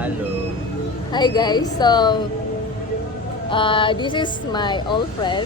Hello. Hi guys, so this is my old friend,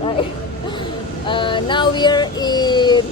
right? Now we are in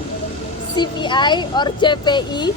CPI or CPI,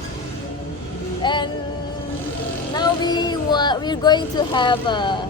and now we're going to have a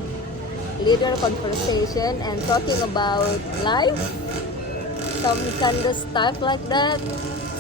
little conversation and talking about life, some kind of stuff like that.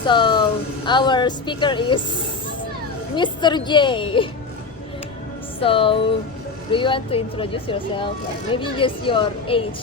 So our speaker is Mr. J. So, do you want to introduce yourself? Like maybe just your age.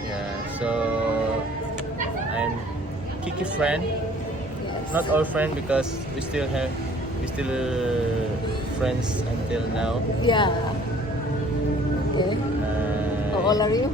Yeah, so I'm Kiki friend. Yes. Not all friend because we still friends until now. Yeah. Okay. How old Uh, are you?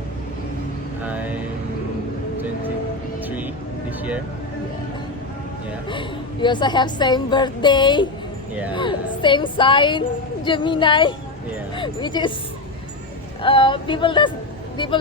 I'm 23 this year. Yeah. You also have same birthday, Yeah. same sign, Gemini, Yeah. which is people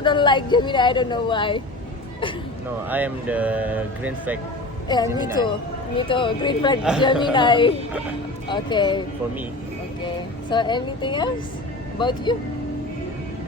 don't like Gemini. I don't know why. No, I am the green flag. Yeah, Gemini. me too. Green flag Gemini. Okay. For me, Okay. So anything else about you?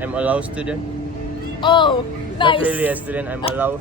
I'm a law student. Oh, Not nice. really a student. I'm a law.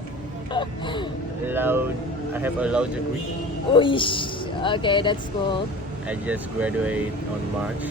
I have a law degree. Wish. Okay, that's cool. I just graduate on March.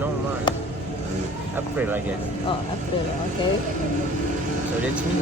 No, March. April, I guess. Oh, April. Okay. So that's me.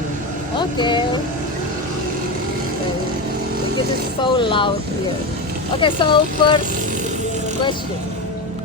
Okay. It is so loud here. Okay, so first question.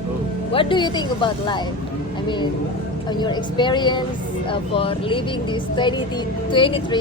Oh, What do you think about life? I mean, on your experience for living these 23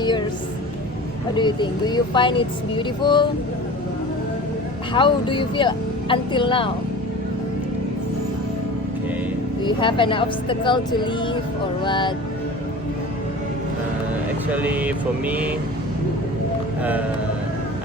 years, what do you think? Do you find it's beautiful? How do you feel until now? okay. Do you have an obstacle to leave or what? Actually, for me,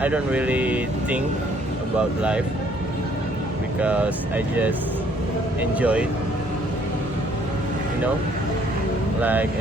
I don't really think about life because I just enjoy it. You know, like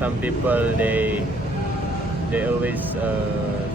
some people they always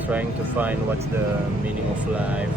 trying to find what's the meaning of life,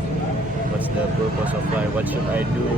what's the purpose of life, what should I do.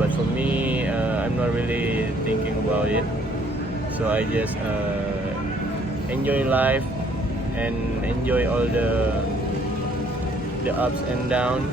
But for me, I'm not really thinking about it. So I just enjoy life and enjoy all the ups and downs.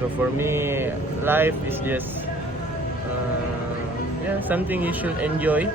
So for me, life is just something you should enjoy.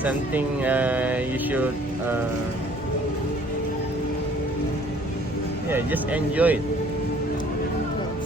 Something you should just enjoy it.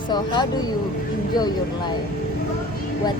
So how do you enjoy your life? What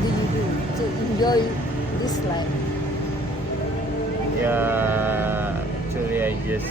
do you do to enjoy this life? Yeah, actually I just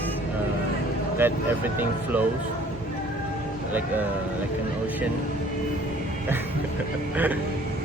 let everything flows like an ocean.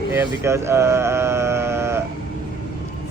Yeah, because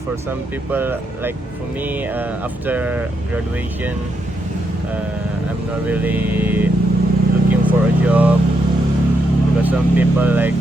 for some people, like for me, after graduation, I'm not really looking for a job because some people like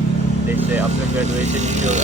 they say after graduation you should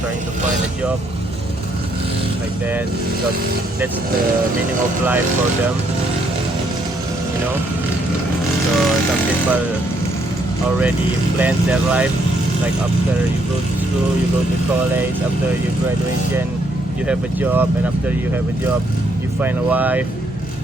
trying to find a job like that because that's the meaning of life for them, you know. So some people already plan their life, like after you go to school, you go to college, after your graduation you have a job, and after you have a job you find a wife,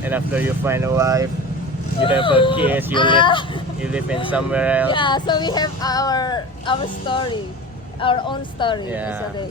and after you find a wife you have a kid, you live in somewhere else. Yeah, so we have our story, our own story. Yeah. So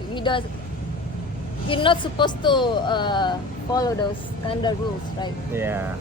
we're not supposed to follow those kind of rules, right? Yeah.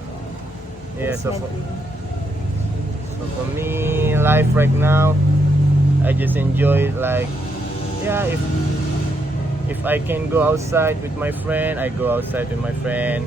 That's So my for, dream. so for me, life right now, I just enjoy it. Like, yeah, if I can go outside with my friend, I go outside with my friend.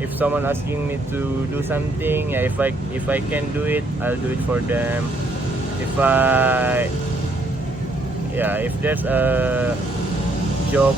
If someone asking me to do something, yeah, if I can do it, I'll do it for them. If there's a job,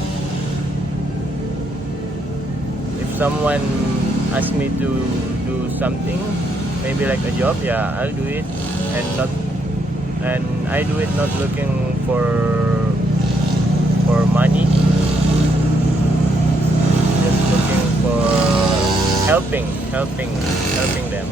if someone asks me to do something, maybe like a job, yeah, I'll do it, and I do it not looking for money, just looking for helping them.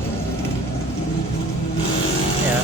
yeah.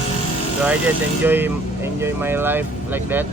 So I just enjoy my life like that.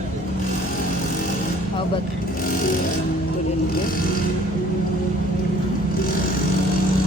How about you?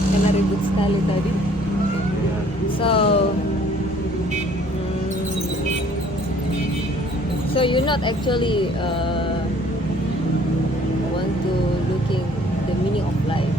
Karena ribut sekali tadi. Yeah. So, so you're not actually want to looking the meaning of life,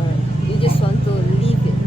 or you just want to live it.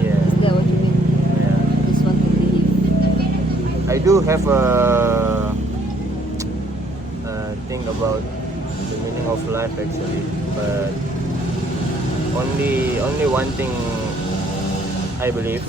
Yeah. Is that what you mean? Yeah. You just want to live. I do have a think about the meaning of life actually, but only one thing I believe,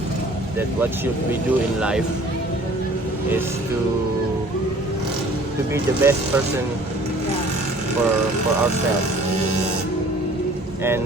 that what should we do in life is to be the best person for ourselves, and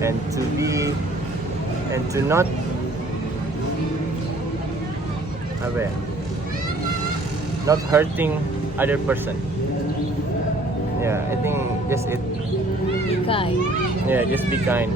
to not apa ya, not hurting other person. Yeah, I think just it. Be kind. Yeah, just be kind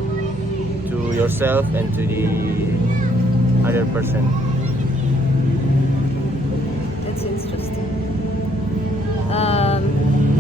to yourself and to the other person. That's interesting.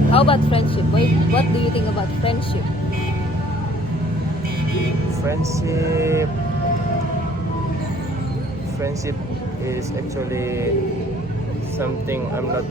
How about friendship? What do you think about friendship? Friendship is actually something I'm not.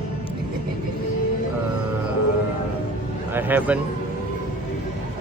I haven't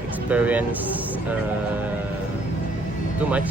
experienced too much.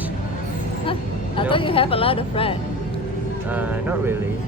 Huh? I thought you have a lot of friends. Not really.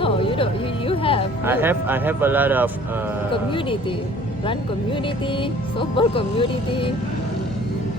No, you don't. You have. I have a lot of Community, run community, softball community,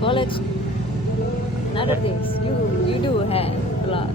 college, and other things. You do have a lot.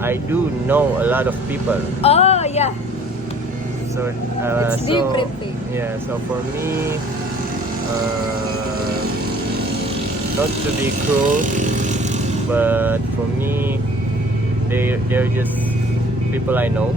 I do know a lot of people. Oh yeah, So it's different thing. yeah. So for me, not to be cruel, but for me, they're just people I know,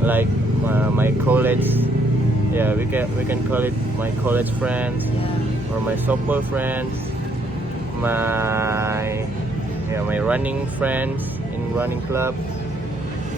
like my college. Yeah, we can call it my college friends Yeah. or my softball friends, my running friends in running club.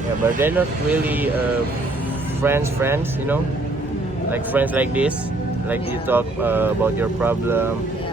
Yeah, but they're not really friends, you know, like friends like this, like you talk about your problem. Yeah.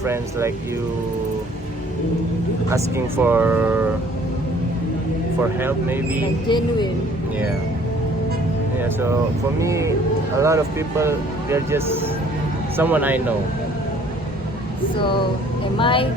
Friends like you asking for help maybe. Like genuine. Yeah. So for me, a lot of people, they're just someone I know. So am I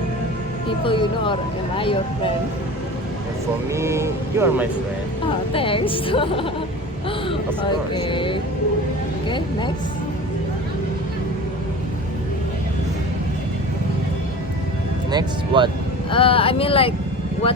people you know, or am I your friend? And for me, you are my friend. Oh, thanks. Of course. Okay. Okay, next. Next, what? I mean, like, what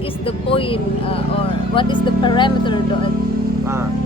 is the point, or what is the parameter that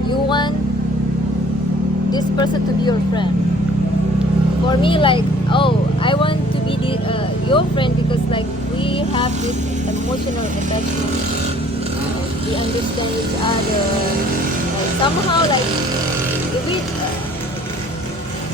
you want this person to be your friend? For me, like, oh, I want to be your friend because, like, we have this emotional attachment. We understand each other. Like, somehow, like,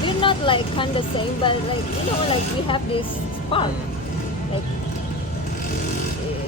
we're not like kind of same, but like, you know, like we have this spark. Like,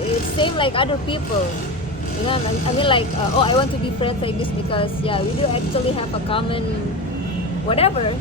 it's same like other people. You know, I mean, like, oh, I want to be friends like this because, yeah, we do actually have a common whatever,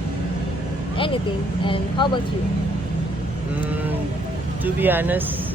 anything. And how about you? To be honest,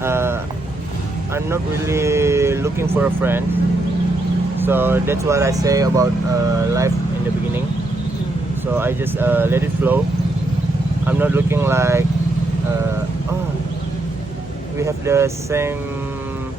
I'm not really looking for a friend. So that's what I say about life in the beginning. So I just let it flow. I'm not looking like, oh, we have the same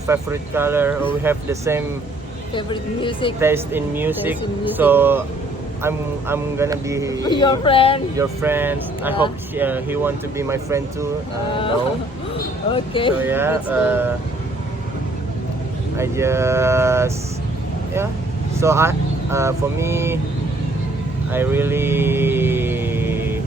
favorite color, or we have the same Favorite music? taste in music. Taste in music. So I'm gonna be Your friend? your friends. I Yeah. hope he want to be my friend too. No. Okay. So yeah, that's good. I just So for me, I really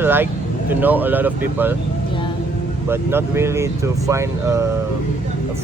like to know a lot of people, Yeah. but not really to find a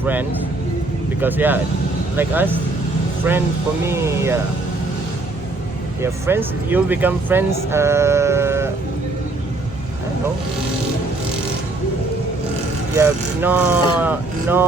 friend, because like us, friend for me, friends, you become friends. I don't know. Ya, no, no,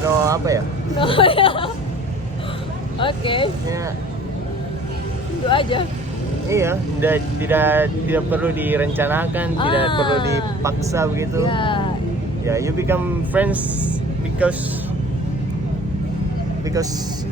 no apa ya? No, ya. Oke, Ya, itu aja. iya, tidak perlu direncanakan, tidak Ah. perlu dipaksa begitu. Ya, Ya, you become friends because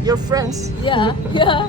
you're friends. yeah, yeah.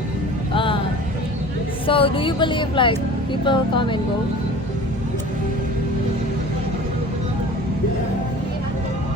So do you believe like people come and go?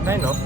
Kind of.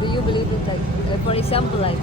Do you believe it like, for example, like,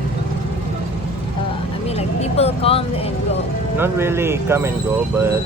I mean, like people come and go. Not really come and go, but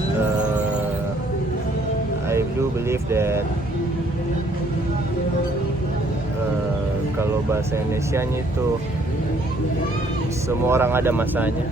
I do believe that kalau bahasa Indonesianya itu semua orang ada masanya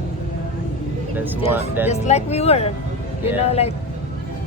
dan semua Just like we were, you Yeah. know, like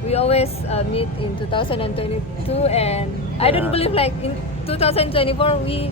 we always meet in 2022, and I don't Yeah. believe like in 2024 we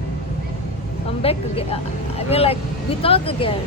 come back again. I mean, like we talk again.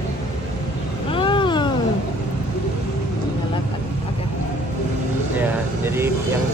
Nyalakan. Okay. ya. Jadi yang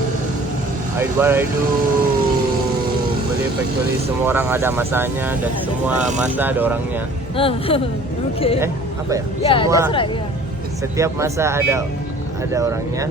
what I do believe actually semua orang ada masanya dan semua masa ada orangnya. Okay. Apa ya? Yeah, Semua that's right. Yeah. setiap masa ada orangnya.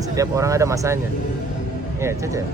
Setiap orang ada masanya. Ya, itu ya.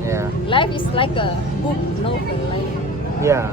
Ya. Life is like a book novel. Like Ya.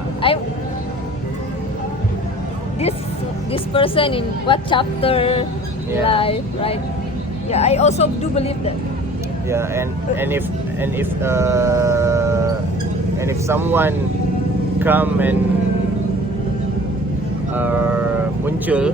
this person in what chapter in Yeah. life, right? Yeah, I also do believe that. Yeah, and if someone come and muncul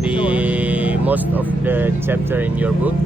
di most of the chapter in your book,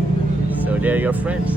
so they're your friends.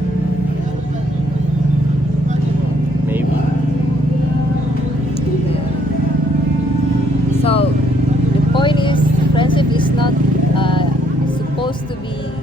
Maybe. So the point is, friendship is not supposed to be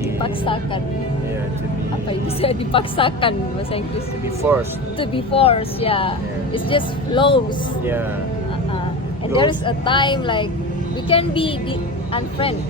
dipaksakan. Yeah, to Apa itu bisa dipaksakan bahasa Inggris? be forced. To be forced, yeah. Yeah. It's just flows. Yeah. And there is a time like we can be unfriend.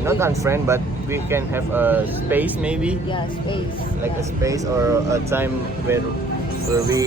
Not unfriend, but we can have a space maybe. Yeah, space. Like yeah. a space or a time where we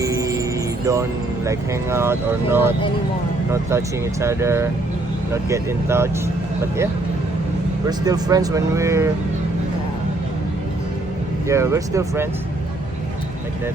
don't like hang out or Not not anymore. touching each other, not get in touch. But yeah, we're still friends when we're still friends like that.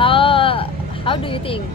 How do you think?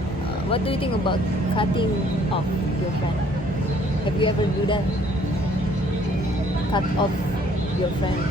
What do you think about cutting off your friend? Have you ever do that? Cut off your friend?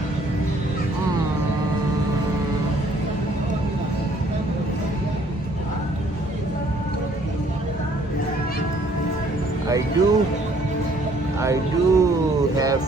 I do have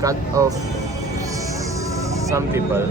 cut off some people,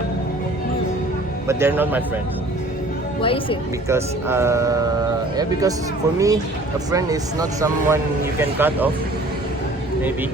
but they're not my friends. Why is it? Because for me a friend is not someone you can cut off, maybe.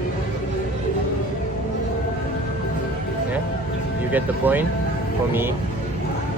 Yeah, you get the point for me.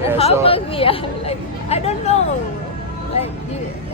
And Yeah, how so about me? Like, I don't know. Like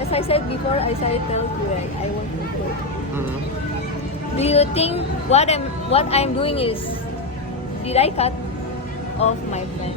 as I said before, I tell you like I want to go. mhm. Do you think what I'm doing is, did I cut off my friend?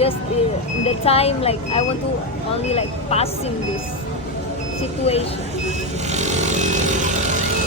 Just in the time like I want to only like passing this situation.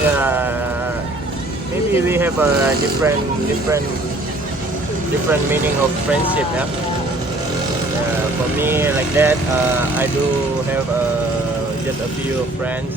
Yeah, maybe we have a different meaning of friendship. Yeah. For me, like that, I do have just a few friends,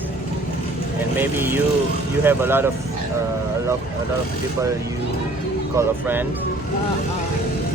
and maybe you have a lot of people you call a friend,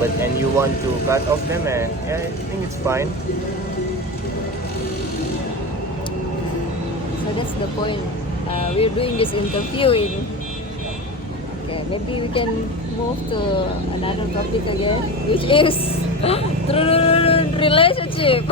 and you want to cut off them, and yeah, I think it's fine. So that's the point. We're doing this interviewing. Okay, maybe we can move to another topic again, which is relationship.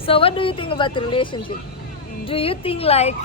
So what do you think about the relationship? Do you think like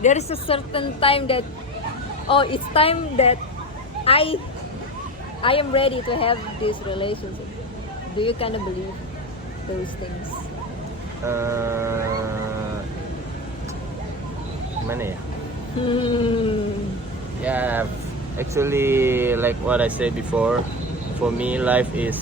there is a certain time that it's time that I am ready to have this relationship? Do you kind of believe those things? Gimana ya? Hmm. Ya, Actually, like what I said before, for me, life is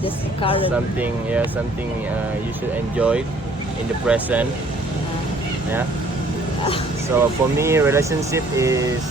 Just current. something you should enjoy in the present. Yeah. So for me, relationship is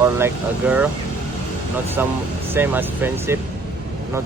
or like a girl, not same as friendship, not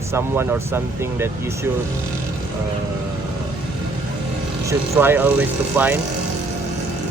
someone or something that you should try always to find.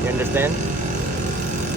You understand?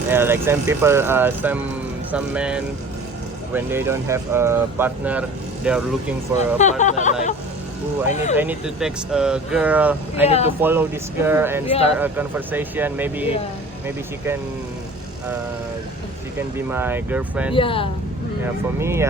Yeah, like some people, some men, when they don't have a partner, they are looking for a partner. Like, ooh, I need to text a girl. I need to Yeah. follow this girl and Yeah. start a conversation. Maybe Yeah. maybe she can be my girlfriend. Yeah. Yeah, for me,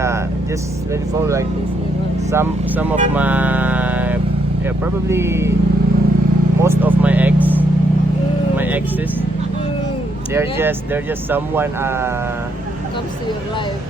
just let it follow. Like Mm. some of my, yeah, probably most of my exes, they're Yeah. just someone Comes to your life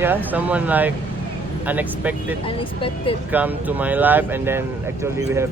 yeah, someone like unexpected unexpected. come to my life, and then actually we have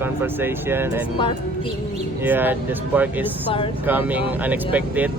conversation, The and sparking. yeah, the spark is The spark, coming yeah. unexpected,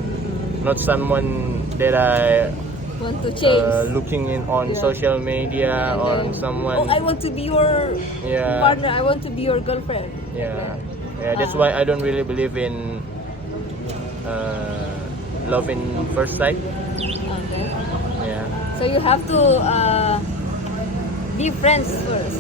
not someone that I Want to change. looking in on Yeah. social media And or then, someone. Oh, I want to be your Yeah. partner. I want to be your girlfriend. Yeah, that's why I don't really believe in love in first sight. Okay. Yeah, So you have to be friends first.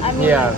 I mean, Yeah.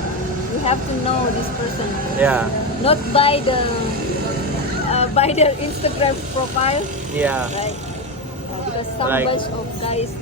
you have to know this person, yeah, not by their Instagram profile, yeah. right? Because some Like- bunch of guys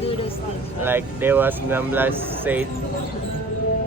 do those things. Like Dewa 19 said,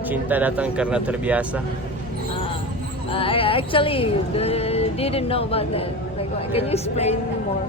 cinta datang karena terbiasa. I actually didn't know about that. Like, can you explain more?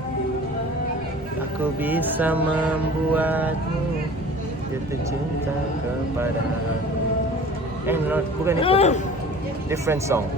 Aku bisa membuatmu jatuh cinta kepadaku. No, bukan itu. Different song.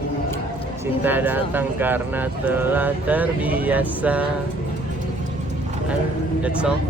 Cinta Different song. datang karena telah terbiasa. That song.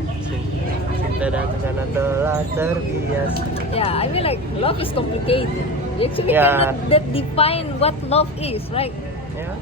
Cinta datang karena telah terbiasa. Yeah, I mean, like, love is complicated. You actually Yeah. cannot define what love is, right? Yeah.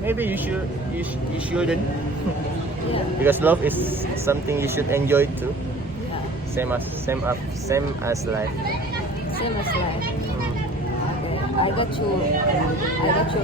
Maybe you shouldn't, Yeah. because love is something you should enjoy too. Yeah. Same as life. Same as life. Okay, I got your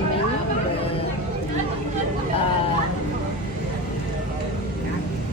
meaning.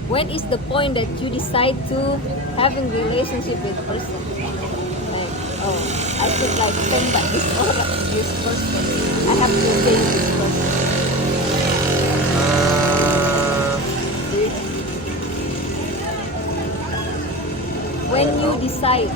When is the point that you decide to having relationship with person? Like, oh, I should like combat this person. I have to date this person. When you decide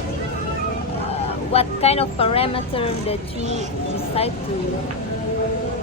what kind of parameter that you decide to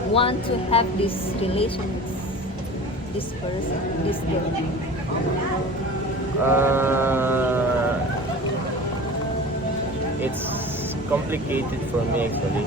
want to have this relation with this person, this girl. It's complicated for me actually,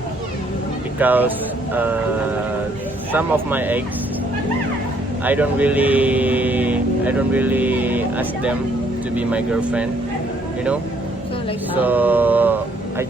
because some of my ex, I don't really ask them to be my girlfriend, you know. So like So I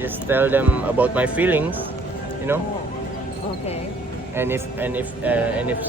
just tell them about my feelings, you know. okay, And if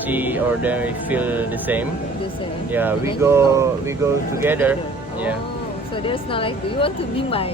she or they feel the same, the same. yeah, And we then go together. Oh, Yeah, so there's not like, do you want to be my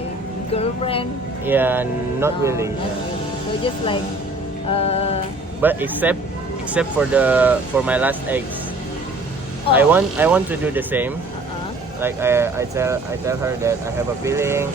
girlfriend? yeah, not No, really. not Yeah. really. So just like, But except for my last ex, oh, I want to do the same. Like I tell her that I have a feeling,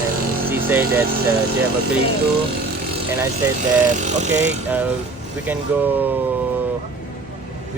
and she said that she have a feeling too, and I said that okay, we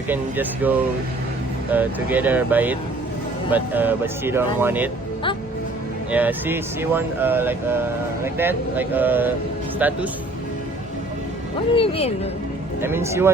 can just go together by it, but she don't want it. Huh? Yeah, she want like that, like a status. What do you mean? I mean, she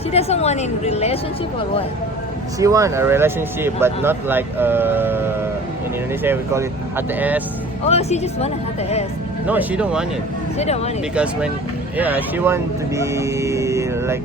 She doesn't want in relationship or what? want a relationship, but not like in Indonesia we call it HTS. Oh, she just want a HTS. No, she don't want it. She don't want it. Because she want to be like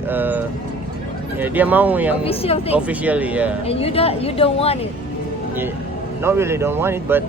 dia mau yang Official thing. officially, yeah. And you don't want it. Yeah, not really don't want it, but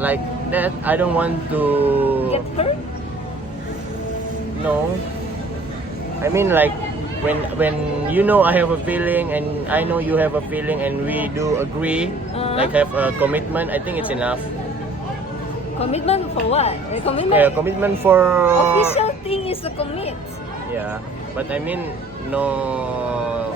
like that. I don't want to. Get hurt? No. I mean like when you know I have a feeling and I know you have a feeling and we do agree, like have a commitment. I think it's enough. Commitment for what? A commitment? Yeah, commitment for. Official thing is a commit. Yeah, but I mean no.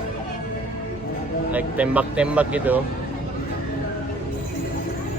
Like tembak-tembak gitu.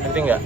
Ngerti nggak?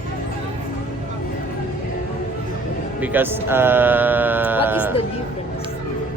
Because What is the difference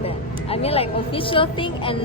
then? I mean like official thing and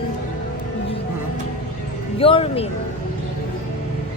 your mean,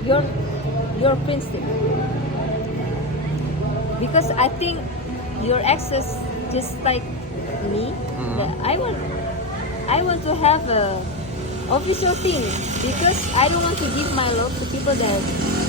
your principle. Because I think your ex is just like me. Yeah, I want to have a official thing because I don't want to give my love to people that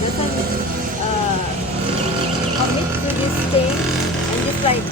doesn't commit to this thing and just like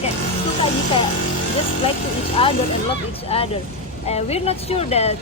kayak suka aja kayak just like to each other and love each other. And we're not sure that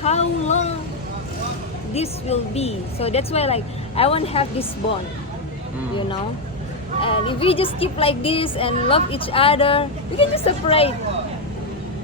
how long this will be. So that's why like I want to have this bond, you know. And if we just keep like this and love each other, we can just separate.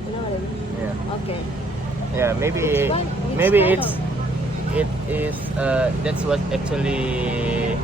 You know what I mean? yeah. Okay. Yeah, maybe Which it is that's what actually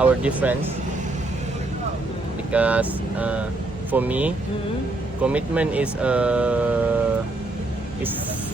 our difference because for me commitment is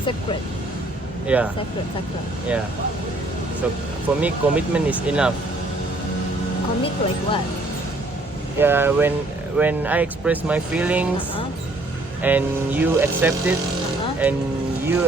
Secret. yeah Secret. yeah so for me commitment is enough. Commit like what? Yeah, when I express my feelings Huh? and you accept it and you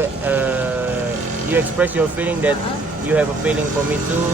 express your feeling that you have a feeling for me too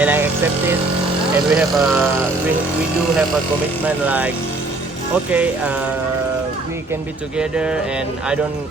and I accept it and we have we do have a commitment like okay we can be together and I don't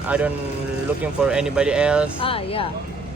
looking for anybody else Yeah.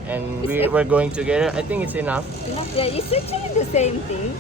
and It's we're going together. I think it's enough. Enough. Yeah, it's actually the same thing.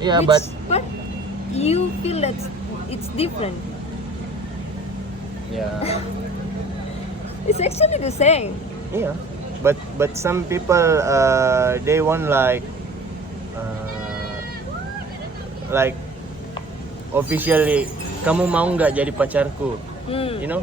Yeah, Which- but you feel that it's different. yeah. It's actually the same. Yeah, but some people they want like officially kamu mau nggak jadi pacarku, you know,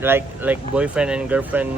like boyfriend and girlfriend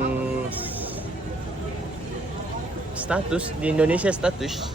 status di Indonesia status,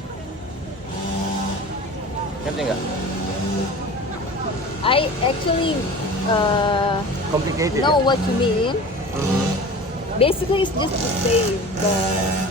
ngerti nggak? I actually Complicated. know Ya? what you mean. Basically, it's just the same. But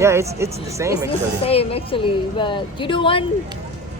Yeah, it's the same it's the actually. same actually. But you don't want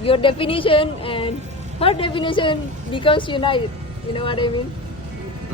your definition and her definition becomes united. You know what I mean?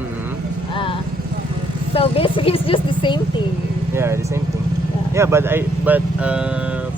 Mhm. So basically, it's just the same thing. Yeah, the same thing. Yeah. Yeah, but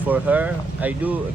for her, I do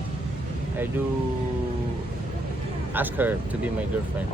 ask her to be my girlfriend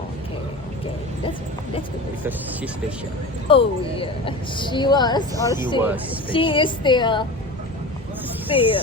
Okay. That's good. because she's special. Oh yeah, she was or She was. she is still.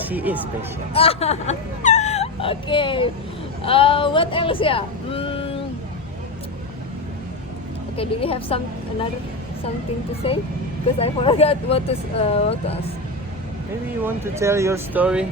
She is special. Okay. What else? Yeah. Okay. Do you have something to say? Because I forgot what to ask. Maybe you want to tell your story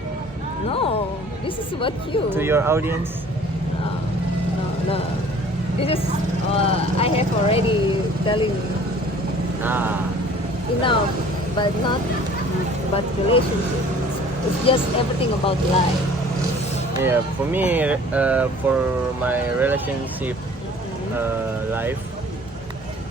No, this is what you. to your audience. No. This is I have already telling you. Enough, but not about relationship. It's just everything about life. Yeah, for me, for my relationship life,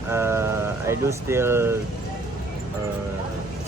I do still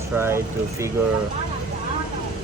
try to figure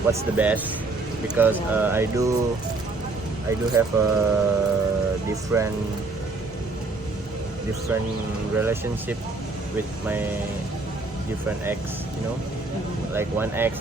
what's the best because I do have a different relationship with my different ex, you know, like one ex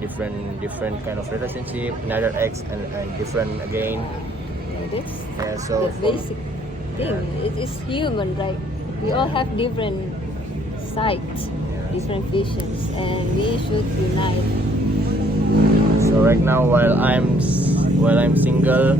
different kind of relationship, another ex and different again. Yeah, that's Yeah, so the basic thing. It is human, right? We all have different sides, different visions, and we should unite. So right now while I'm single,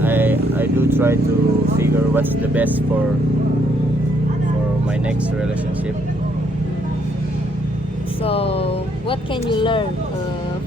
I do try to figure what's the best for my next relationship. So, what can you learn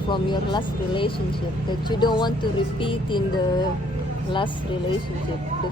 from your last relationship that you don't want to repeat in the last relationship, the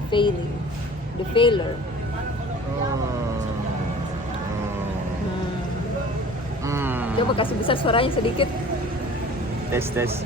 failure? Coba kasih besar suaranya sedikit. Tes.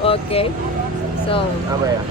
Okay. So Apa ya?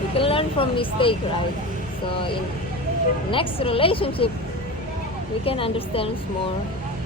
we can learn from mistake, right? So in next relationship, we can understand more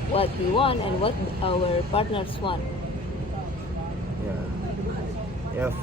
what we want and what our partners want. Yeah.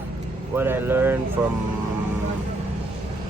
What I learned from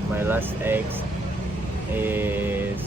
my last ex is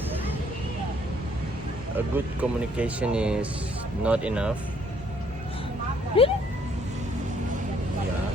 a good communication is not enough. Really? Yeah.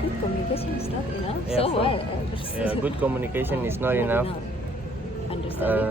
Good communication is not enough. Yeah, So for- what? Yeah, good communication is not enough. Understanding.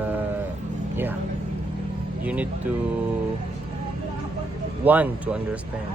Yeah. You need to want to understand.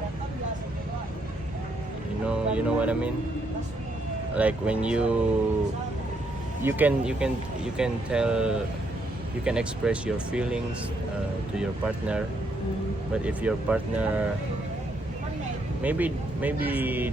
You know what I mean? Like when you can tell, you can express your feelings to your partner, but if your partner maybe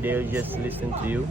they'll just listen to you,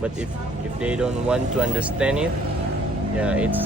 but if they don't want to understand it, yeah, it's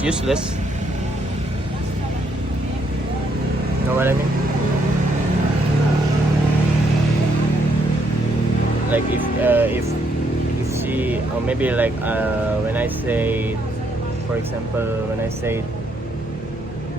useless. Know what I mean? Like if she, or maybe like when I say, for example, when I say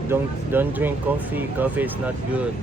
don't drink coffee is not good.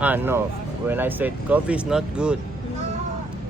No, when I said coffee is not good,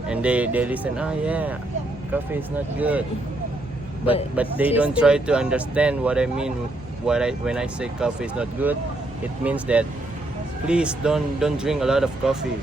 and they listen, yeah, coffee is not good, but they don't try to understand what I mean. When I say coffee is not good, it means that please don't drink a lot of coffee.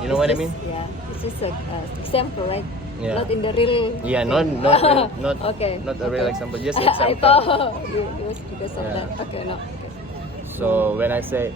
You know what I mean? Yeah, it's just an example, right? Yeah. Not in the real. Yeah, not Okay. not a real example, just I example. thought it was because of Yeah. that. Okay, no. So when I say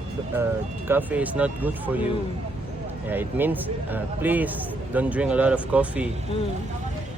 coffee is not good for you, yeah, it means please don't drink a lot of coffee.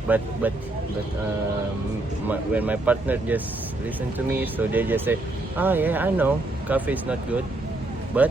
But when my partner just listen to me, so they just say, yeah, I know coffee is not good, but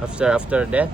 after that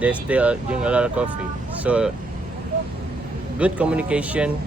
they still drink a lot of coffee. So good communication,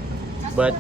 but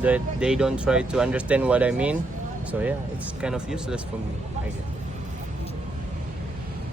that they don't try to understand what I mean. So yeah, it's kind of useless for me, I guess.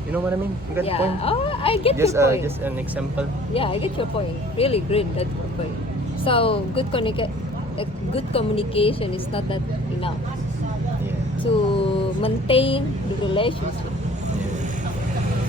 You know what I mean? You got the Yeah. point? Oh, I get Just your point. just an example. Yeah, I get your point. Really great, that's your point. So good communication is not that enough Yeah. to maintain the relationship.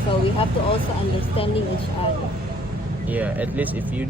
So we have to also understanding each other. Yeah, at least if you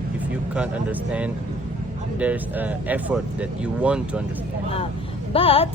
can't understand, there's effort that you want to understand. But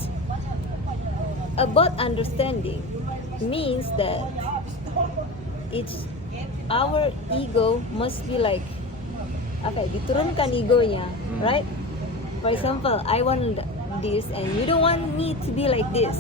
about understanding means that it's our ego must be like diturunkan egonya, right? For example, I want this and you don't want me to be like this.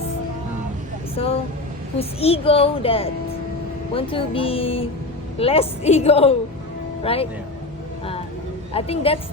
So whose ego that want to be less ego, right? Yeah. I think that's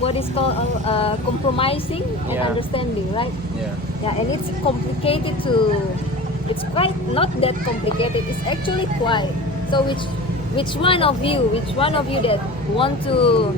what is called compromising and Yeah. understanding, right? Yeah. Yeah, and it's complicated it's quite not that complicated. It's actually quite. So which one of you that want to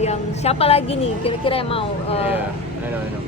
yang siapa lagi nih kira-kira yang mau Yeah. I know.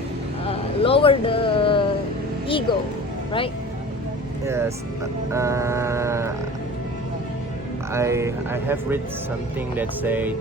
lower the ego, right? Yes. I have read something that say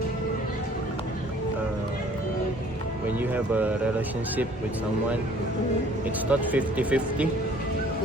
when you have a relationship with someone, it's not 50-50.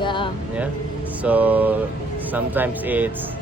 Yeah. Yeah. So sometimes it's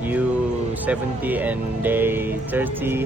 you 70 and they 30.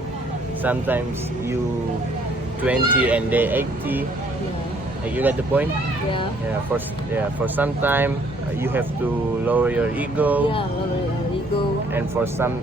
Sometimes you 20 and they 80. Like, you got the point? Yeah. For some time you have to lower your ego, Yeah, lower your ego. and for some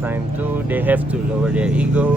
time too they have to lower their ego.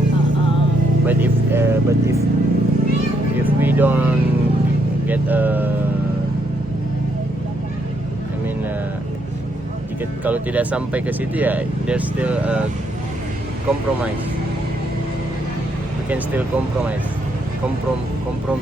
But if we don't get kalau tidak sampai ke situ ya, there's still compromise. We can still compromise. Compromise.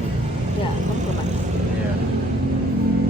Yeah, compromise. Yeah.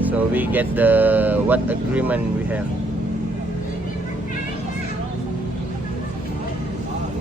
So we get the what agreement we have.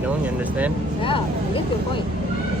You understand? Yeah, I get your point.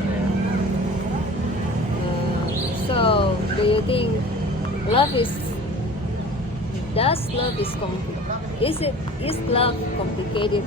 Yeah. So, do you think does love is love complicated?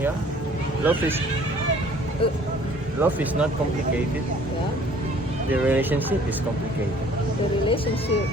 Yeah. Love is Uh, love is not complicated. yeah, The relationship is complicated. the relationship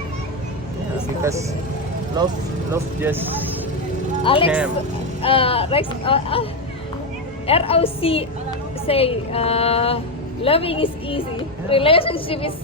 Yeah, is because complicated. love just Alex, Cam. Rex, ROC say loving is easy. Relationship is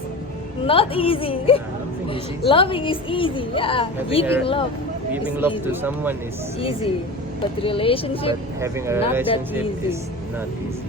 not easy. Something is easy. Loving is easy. Yeah, giving love. Giving is love easy. to someone is Easy, but relationship but having a not that relationship easy. is not easy.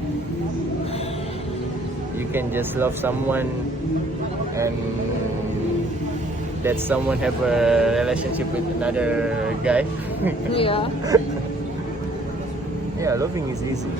You can just love someone and that someone have a relationship with another guy. Yeah. Yeah, loving is easy.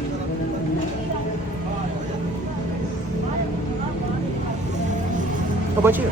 How about you?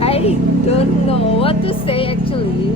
I don't know what to say actually,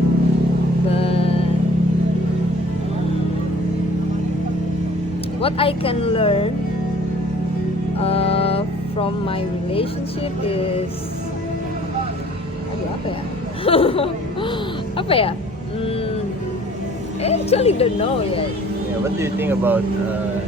but what I can learn from my relationship is apa ya? Apa ya? I actually don't know yet. Yeah, what do you think about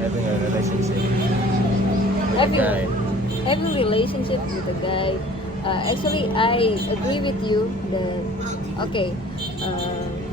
having a relationship with a guy? Having relationship with a guy. Actually, I agree with you that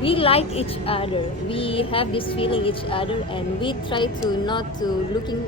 we like each other. We have this feeling each other, and we try to not looking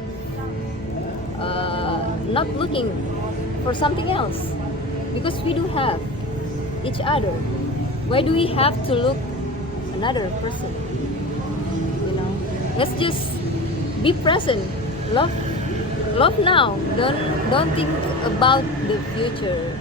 for something else because we do have each other. Why do we have to look another person? You know, let's just be present. Love now. Don't think about the future.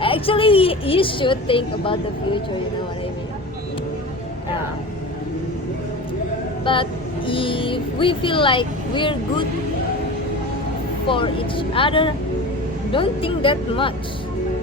Actually, you should think about the future. You know what I mean? Yeah. But if we feel like we're good for each other, don't think that much.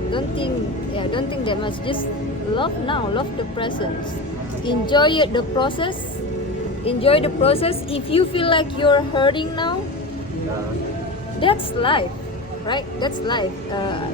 Don't think that much. Just love now. Love the present. Enjoy the process. Enjoy the process. If you feel like you're hurting now, that's life, right? That's life.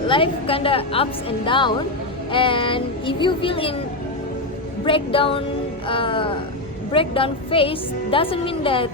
Life kinda ups and down, and if you feel in breakdown phase, doesn't mean that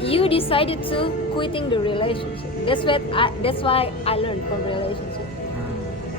you decided to quitting the relationship. That's why I learned from relationship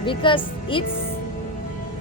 because it's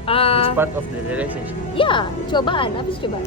It's part of the relationship. yeah, cobaan. Apa sih cobaan?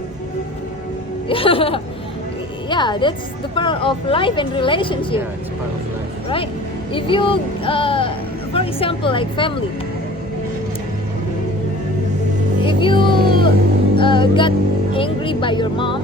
Yeah, that's the part of life and relationship. Yeah, it's part of life. Right? If you, for example, like family, if you got angry by your mom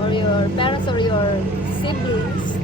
or your parents or your siblings,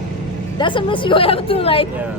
doesn't mean you have to like Yeah.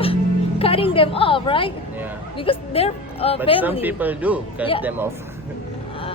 cutting them off, right? Yeah. Because they're But family. some people do cut Yeah. them off.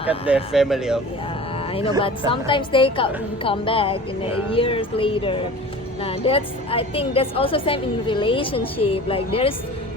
Cut their family off. Yeah, I know, but sometimes they come back in years later. Nah, I think that's also same in relationship. Like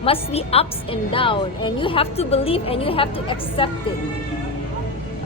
must be ups and down, and you have to believe and you have to accept it.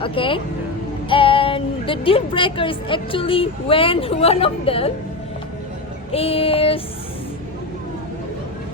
Okay? And the deal breaker is actually when one of them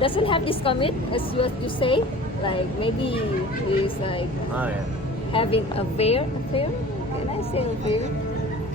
doesn't have this commit as you say. Like maybe is like Ah, yeah. having affair? Can I say affair?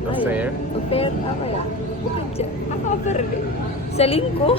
Affair? Affair apa ya? Bukan apa affair? Selingkuh.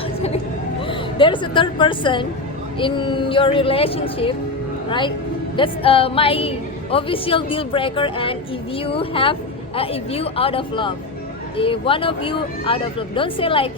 There's a third person in your relationship, right? That's my official deal breaker. And if you out of love, if one of you out of love, don't say like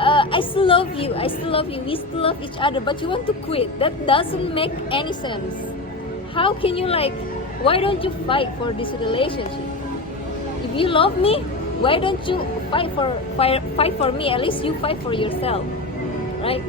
I still love you, we still love each other, but you want to quit. That doesn't make any sense. How can you why don't you fight for this relationship? If you love me, why don't you fight for me? At least you fight for yourself, right?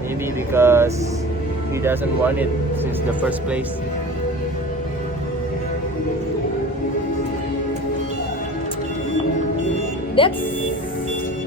Maybe because he doesn't want it since the first place.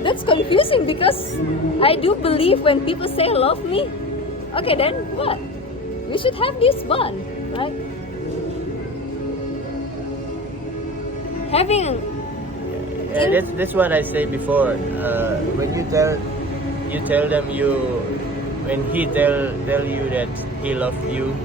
That's confusing because I do believe when people say love me, okay, then what? We should have this bond, right? Having Yeah, that's what I say before. When you tell them when he tell you that he love you,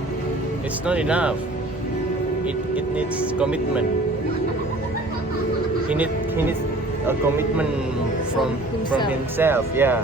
it's not enough. It needs commitment. He needs a commitment from himself. Yeah.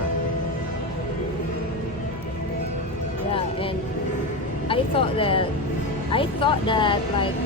Yeah, and I thought that like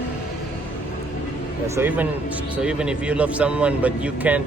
Yeah, so even if you love someone but you can't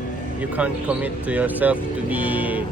commit to yourself to be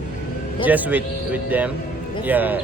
just with them, yeah,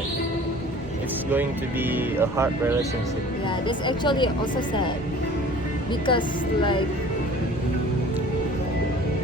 it's going to be a hard relationship. yeah, that's actually also sad because like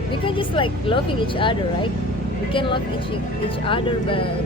we can just like loving each other, right? We can love each other, but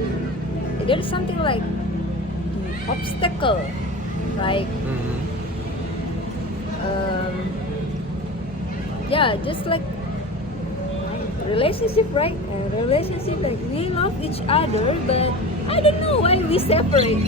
there is something like obstacle, right? Mm-hmm. Yeah, just like relationship, right? Relationship, like we love each other, but I don't know why we separate.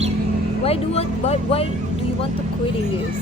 Why do you want to quit this?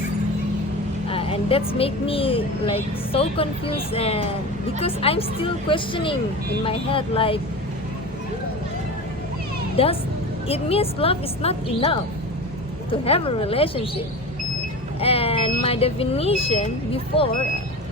And that's make me like so confused, and because I'm still questioning in my head, like, does it means love is not enough to have a relationship? And my definition before,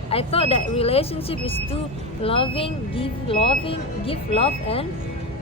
I thought that relationship is to give love and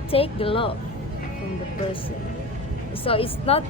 take the love from the person. So it's not,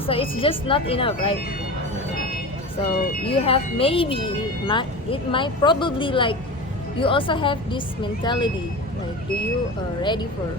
so it's just not enough, right? So you have it might probably like you also have this mentality like, do you ready for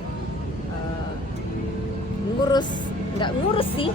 ngurus sih,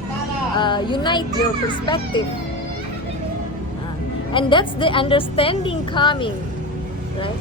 unite your perspective. And that's the understanding coming, right?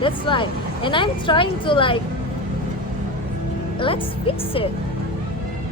That's why. And I'm trying to like, let's fix it.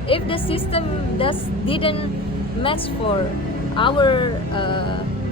If the system didn't match for our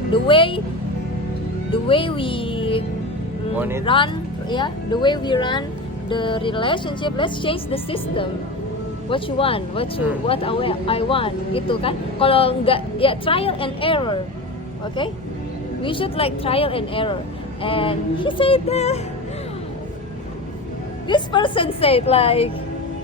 the way we Want it? run, yeah, the way we run the relationship, let's change the system. What you want, what I want, gitu kan? Kalau enggak, ya trial and error. Okay, we should like trial and error. And he said this person said like,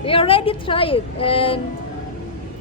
we already tried, and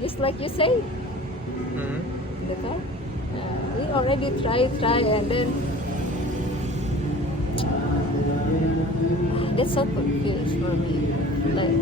just like you say, Mm-hmm. okay, we already try, and then that's so confused for me. Like,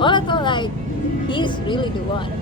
all I thought like he's really the one.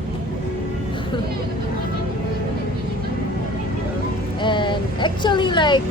And actually like,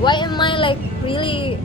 why am I like really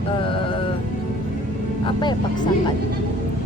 apa ya, paksakan?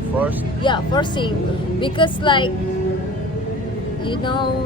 Forced. Yeah, forcing, because like, you know,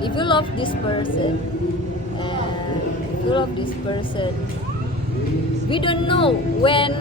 if you love this person, we don't know when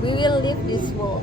we will leave this world.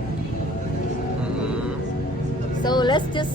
Mm-hmm. So let's just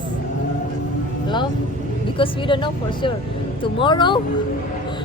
love, because we don't know for sure tomorrow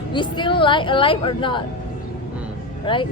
we still alive or not, right?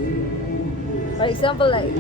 For example, like,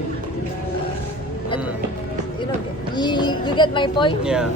you know, you get my point? Yeah.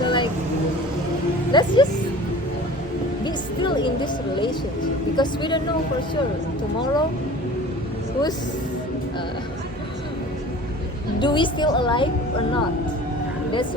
So like, let's just be still in this relationship, because we don't know for sure tomorrow who's do we still alive or not. That's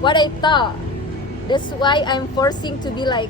what I thought. That's why I'm forcing to be like,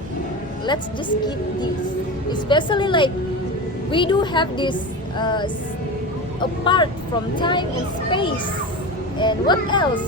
let's just keep this, especially like we do have this apart from time and space, and what else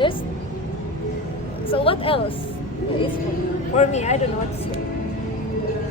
there's, so what else is for me, I don't know what to say.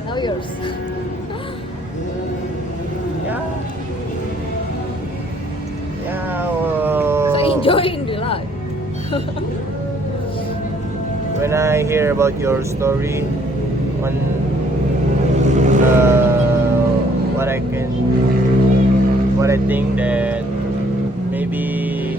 Now yours. Yeah. Yeah. Well, So enjoying the life. when I hear about your story, what I think that maybe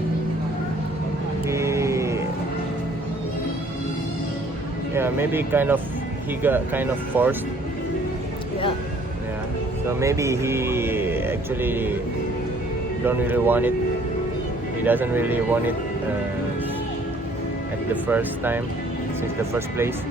maybe he got kind of forced. Yeah. Yeah. So maybe he actually don't really want it. He doesn't really want it at the first time, since the first place.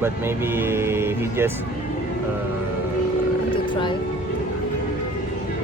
But maybe he just To try.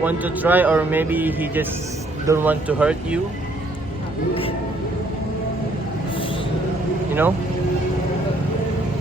want to try, or maybe he just don't want to hurt you. You know,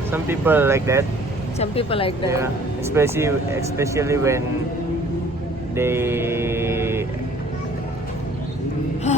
some people like that. Some people like Yeah, that. especially when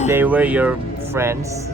they were your friends.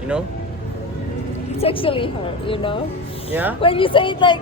You know? It's actually hurt, you know. Yeah. When you say it like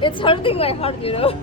it's hurting my heart, you know.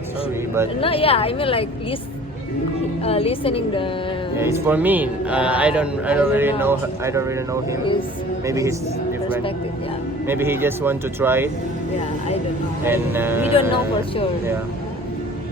Sorry, but No, yeah, I mean like listening the yeah, it's for me. I don't really know. know. I don't really know him. his Maybe he's different. perspective. Yeah, Maybe he just want to try it. yeah, I don't know. And We don't know for sure. Yeah.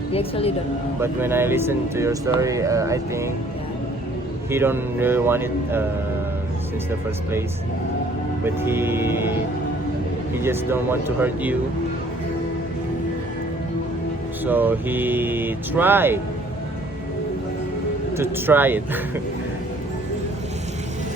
We actually don't know. But when I listen to your story, I think Yeah. he don't really want it since the first place. But he just don't want to hurt you. So he tried to try it.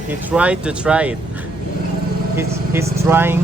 He tried to try it. He's trying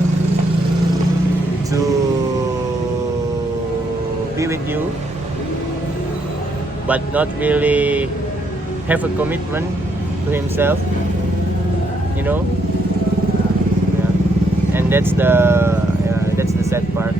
to be with you, but not really have a commitment to himself. You know? Yeah. And that's the sad part.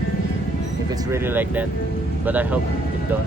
If it's really like that. But I hope it don't.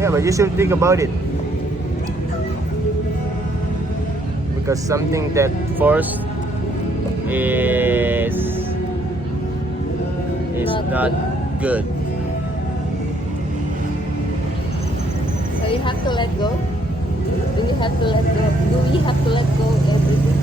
Yeah, but you should think about it. Because something that forced is Not not good. So you have to let go. Do we have to let go? Do we have to let go everything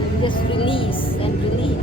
and just release and relieve?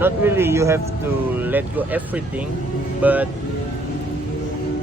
Not really. You have to let go everything, but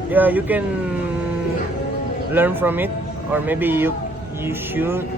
yeah, you can learn from it, or maybe you should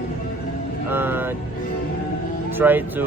try to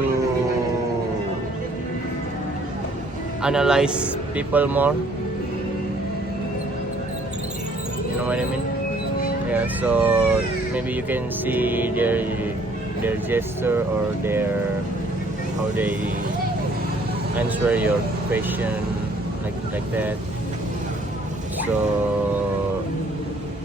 analyze people more. You know what I mean? Yeah. So maybe you can see their gesture or their how they answer your question like that. So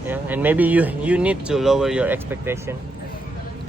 yeah, and maybe you need to lower your expectation.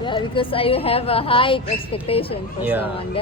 Yeah, because I have a high expectation for Yeah. someone.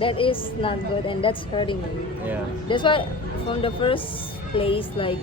That is not good, and that's hurting me. Yeah. That's why from the first place, like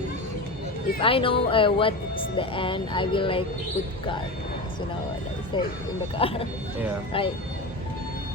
if I know what's the end, I will like put God. You know, like stay in the car, Yeah. right?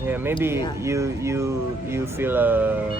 Yeah, maybe Yeah. you feel a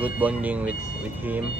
good bonding with him,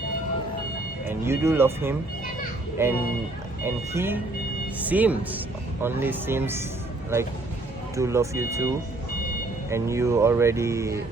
and you do love him, and he seems like to love you too, and you already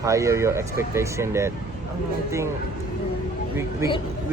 higher your expectation that I think we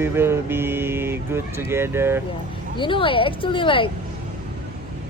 will be good together. Yeah. You know, I actually like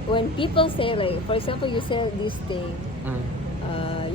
when people say like, for example, you say this thing. Mm.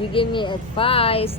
You give me advice.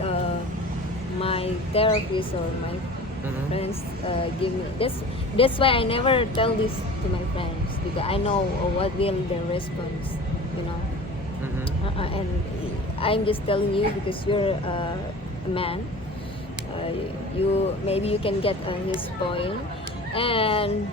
My therapist or my Mhm. friends give me. That's why I never tell this to my friends, because I know what will the response. You know. Mhm. And I'm just telling you because you're a man. Maybe you can get his point, and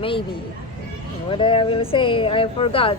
maybe what I will say I forgot.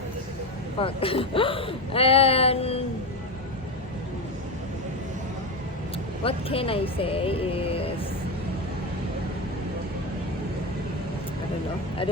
Fuck. And what can I say is I don't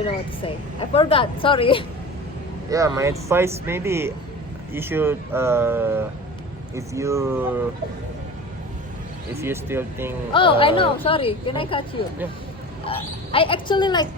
know what to say. I forgot. Sorry. Yeah, my advice, maybe you should if you still think Oh, I know. Sorry. Can I cut you? Yeah. I actually like.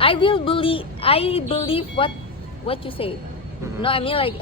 I believe what you say. Mhm. No, I mean like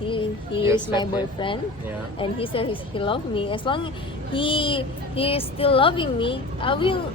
he You is my accept it? boyfriend, Yeah. and he said he loved me. As long he is still loving me, I will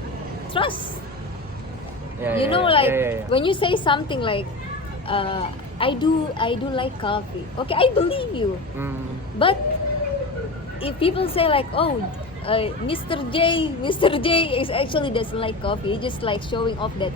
trust. Yeah, You yeah, know, yeah, like yeah, yeah, yeah. when you say something like, I do like coffee. Okay, I believe you. Mm, But if people say like, oh, Mr. J is actually doesn't like coffee. He just like showing off that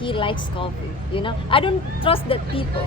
he likes coffee. You know, I don't trust that people.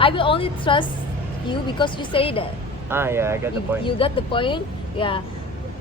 I will only trust you because you say that. yeah, I got the point. You got the point, yeah.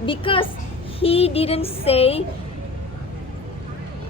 Because he didn't say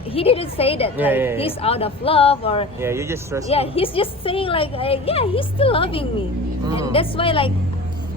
that Yeah, like yeah, yeah. he's out of love or Yeah, you just trust yeah, me. he's just saying like yeah, he's still loving me, and Mm. that's why like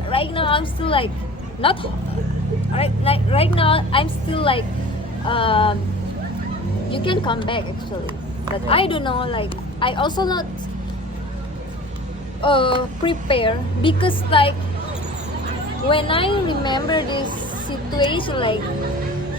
right now I'm still like not right now I'm still like you can come back actually, but Yeah. I don't know, like I also not prepare, because like when I remember this situation, like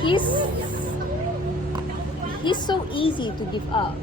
he's so easy to give up.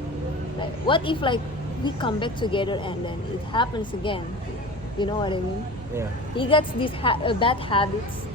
Like, what if like we come back together and then it happens again? You know what I mean? Yeah. He gets these bad habits.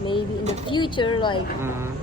Maybe in the future, like Mm.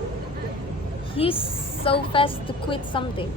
he's so fast to quit something.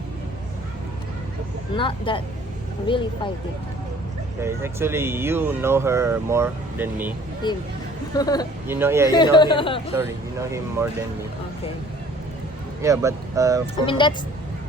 Not that really fighting Okay, actually, you know her more than me. him. You know, yeah, you know him. Sorry, you know him more than me. Okay. Yeah, but I for mean that's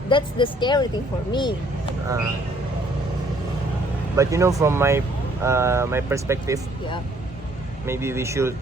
the scary thing for me. but you know, from my my perspective, Yeah. maybe we should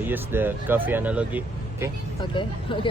use the coffee analogy. Okay. Okay. Okay.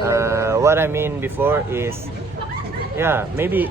What I mean before is, yeah, maybe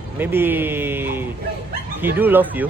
he do love you.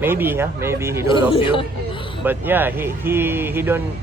Maybe, yeah, maybe he do love you. But yeah, he don't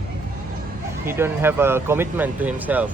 have a commitment to himself.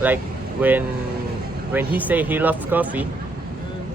Like when he say he loves coffee,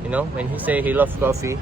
you know, when he say he loves coffee,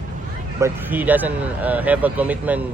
but he doesn't have a commitment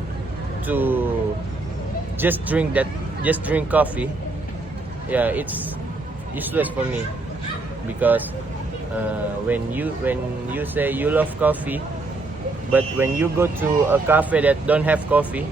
to just drink coffee. Yeah, it's useless for me, because when you say you love coffee, but when you go to a cafe that don't have coffee,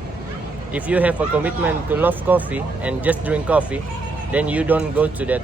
if you have a commitment to love coffee and just drink coffee, then you don't go to that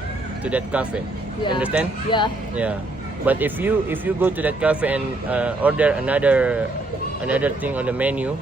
cafe. Yeah. Understand? Yeah. Yeah. But if you go to that cafe and order another thing on the menu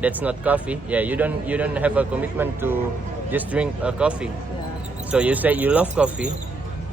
that's not coffee, yeah, you don't have a commitment to just drink a coffee. Yeah. So you say you love coffee,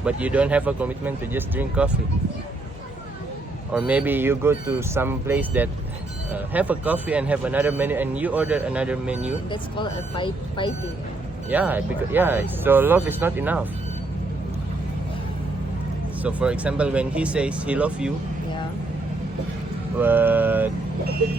but you don't have a commitment to just drink coffee. Or maybe you go to some place that have a coffee and have another menu, and you order another menu. That's called a fighting. Yeah, because so love is not enough. So for example, when he says he love you, Yeah. but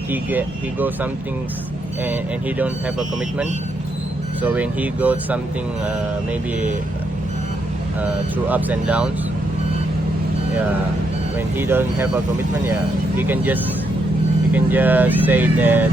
he goes something and he don't have a commitment. So when he goes something maybe through ups and downs, yeah, when he don't have a commitment, yeah, he can just say that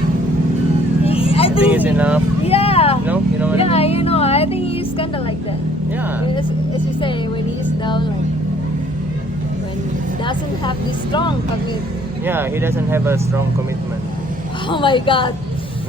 I think it's enough. Yeah. You know what I Yeah, mean? you know, I think he's kind of like that. Yeah. As you say, when he's down, like when he doesn't have this strong commit. Yeah, he doesn't have a strong commitment. Oh my God.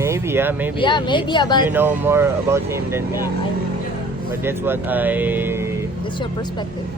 Maybe, yeah, maybe. Yeah, maybe, yeah, but- you know more about him than me. Yeah, I know. But that's what That's your perspective.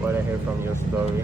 what I hear from your story.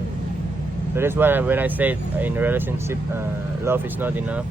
So that's why when I say in a relationship, love is not enough.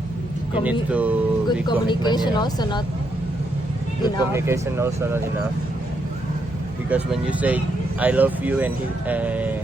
You need to Good be communication yeah. also not Good enough. communication also not enough. Because when you say I love you and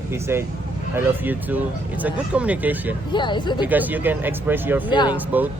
he said I love you too, it's a good communication. Yeah, it's a good Because you can express your feelings both.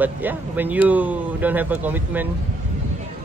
But yeah, when you don't have a commitment,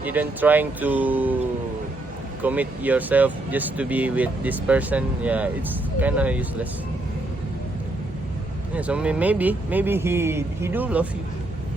you don't trying to commit yourself just to be with this person, yeah, it's kind of useless. Yeah, so maybe he do love you,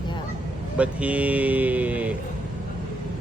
Yeah. but he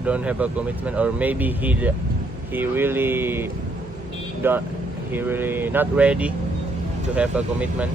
don't have a commitment, or maybe he really not ready to have a commitment,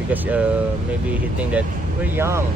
because maybe he think that we're young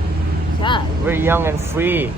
and free.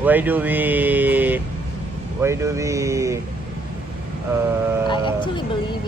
Why do we I actually believe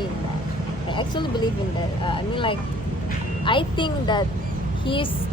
in that. I mean, like, I think that he's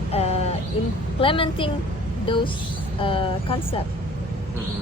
implementing those concepts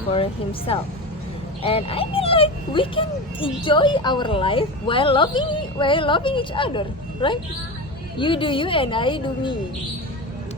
for himself. And I mean, like, we can enjoy our life while loving each other, right? You do you and I do me.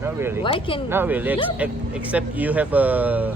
Not really. Why can Not really. No. Except you have a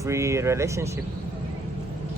free relationship.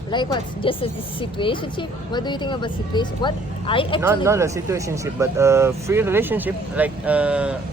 Like what? Just a situationship? What do you think about situation? What I actually Not a situationship, but a free relationship. Like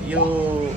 you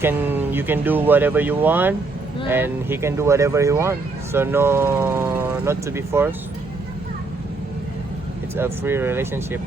can do whatever you want, and he can do whatever he want. So no, not to be forced. It's a free relationship.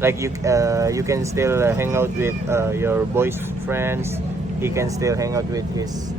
Like you can still hang out with your boy's friends. He can still hang out with his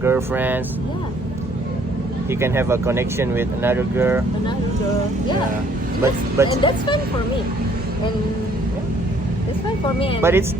girlfriends. yeah, He can have a connection with another girl. another girl. Yeah. But And that's fine for me. And yeah, that's fine for me. And but it's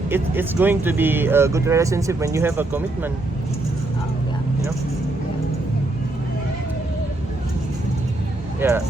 going to be a good relationship when you have a commitment. yeah. You know. Yeah,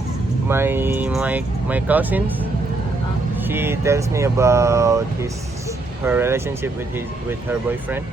my cousin, she tells me about her relationship with her boyfriend.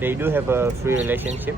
They do have a free relationship.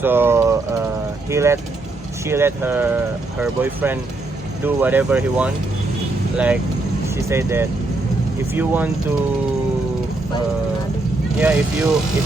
So she let her boyfriend do whatever he want. Like she said that if you want to if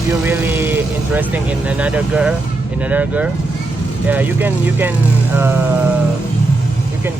you really interesting in another girl, yeah, you can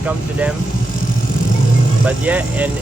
come to them. But yeah, and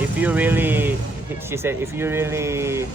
if you really, she said, if you really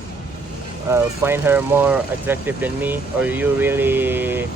find her more attractive than me, or you really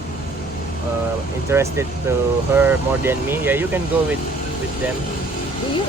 interested to her more than me, yeah, you can go with them. Do you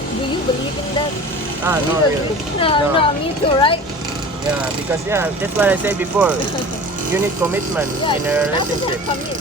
believe in that? No, really. No, me too, right? Yeah, because that's what I said before. You need commitment Yeah, in a relationship. commit.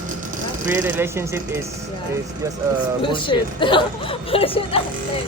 Free relationship is just bullshit. Bullshit, I say.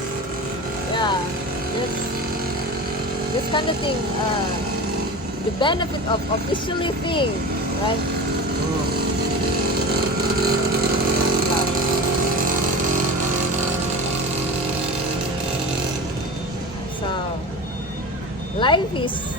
Yeah, this kind of thing. The benefit of officially thing, right? So life is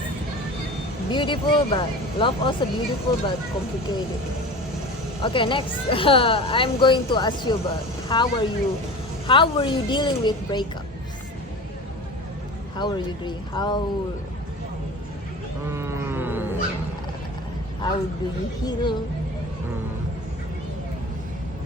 beautiful, but love also beautiful but complicated. Okay, next I'm going to ask you about how were you dealing with breakups? How were you doing? How do you heal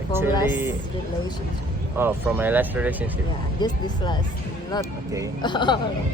from last Actually, relationship? from my last relationship. Yeah, just this last, not Okay.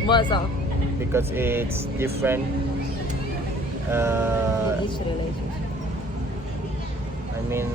most of Because it's different. each relationship. I mean,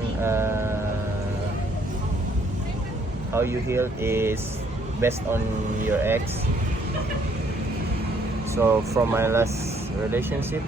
how you heal is based on your ex. So from my last relationship,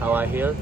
how I healed.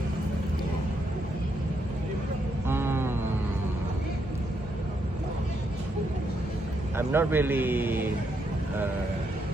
I'm not really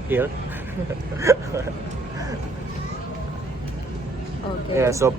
healed. Okay. Yeah, so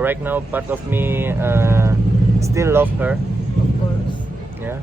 right now part of me still love her. Of course. Yeah.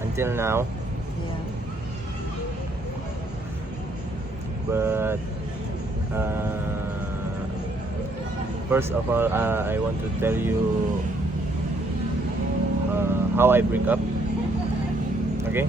Until now. Yeah. But first of all, I want to tell you how I break up. Okay.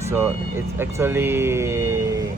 So it's actually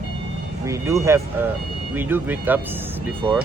we do breakups before.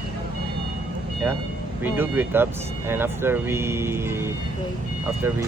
Yeah, we do breakups, and after we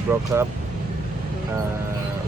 broke up,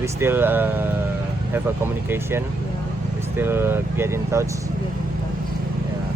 we still have a communication. We still get in touch. Yeah.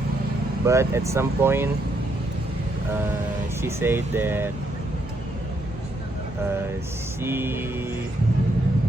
But at some point, she said that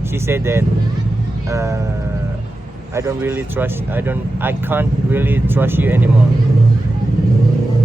she said that I can't really trust you anymore.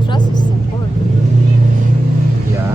Trust is important. Yeah.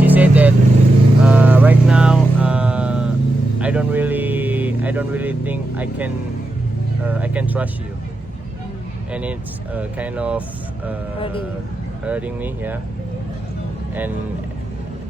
She said that right now I don't really think I can trust you, and it's kind of hurting me. Yeah. And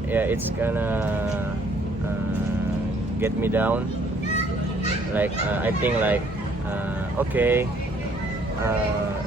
yeah, it's gonna get me down. like I think like okay,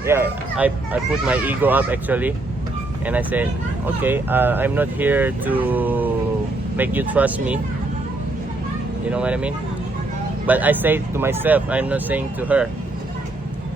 yeah, I put my ego up actually, and I said okay, I'm not here to make you trust me, you know what I mean? But I say to myself, I'm not saying to her.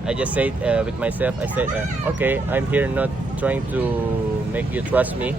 I just say with myself, I said okay, I'm here not trying to make you trust me.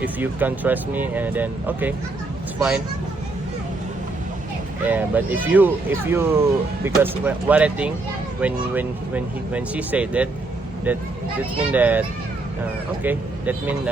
If you can't trust me, and then okay, it's fine. Yeah, but if you because what I think when she said that mean that okay, that mean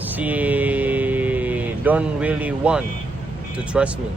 she don't really want to trust me.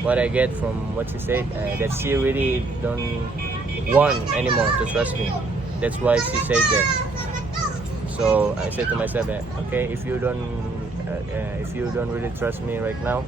What I get from what she said, that she really don't want anymore to trust me. That's why she said that. So I said to myself that okay, if you don't really trust me right now,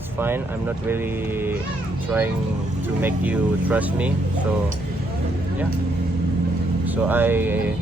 it's fine. I'm not really trying to make you trust me. So yeah. So I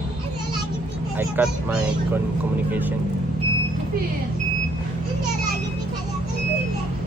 cut my communication.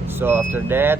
So after that,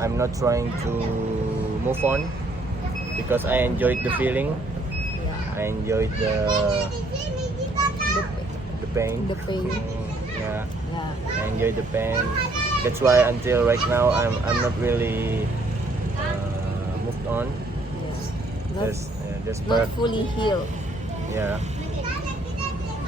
I'm not trying to move on because I enjoyed the feeling. Yeah. I enjoyed the pain. The pain. Yeah, Yeah. I enjoyed the pain. That's why until right now I'm not really moved on. Yes. Not, That's not part. fully healed. Yeah.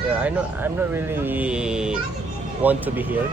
Yeah, I know I'm not really want to be here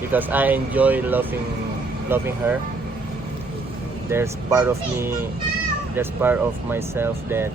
because I enjoy loving her. There's part of me, there's part of myself that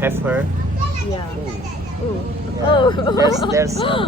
have her. Yeah. Ooh. Yeah. Oh.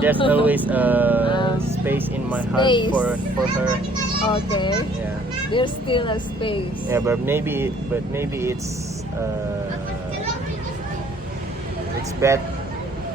There's always a space in my Space. heart for her. Okay. Yeah. There's still a space. Yeah, but maybe it's bad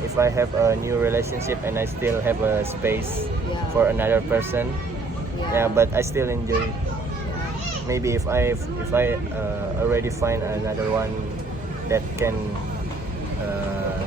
if I have a new relationship and I still have a space Yeah. for another person. Yeah, but I still enjoy. Maybe if I already find another one that can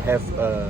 have a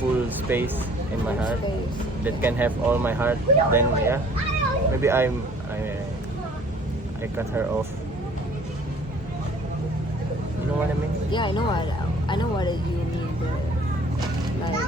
full space in my heart, Space. that can have all my heart, then yeah, maybe I cut her off. You know what I mean? Yeah, I know what you mean there. Like,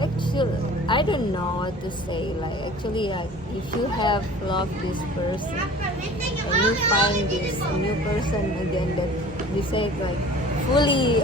actually, I don't know what to say. Like, actually, like, if you have loved this person and you find this new person again that you say like fully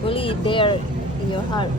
fully there in your heart,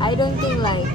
I don't think like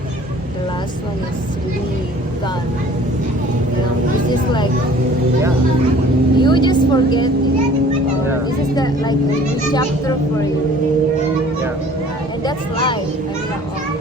the last one is really done. You know, it's just like Yeah. you just forget it. Yeah. This is the like a new chapter for you. Yeah. And that's life. I mean,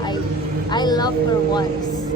like, I love her once.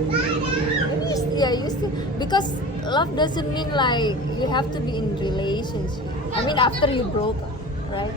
Yeah, you still, because love doesn't mean like you have to be in relationship. I mean, after you broke up, right?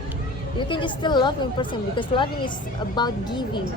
You can just still love a person because loving is about giving,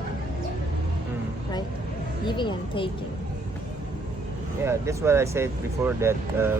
right? Giving and taking. Yeah, that's what I said before, that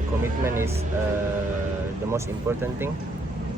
commitment is the most important thing,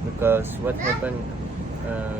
because what happened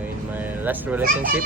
in my last relationship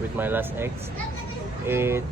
with my last ex, it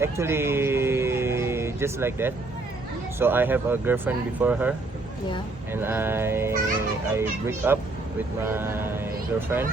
actually just like that. So I have a girlfriend before her, Yeah. and I break up with my girlfriend,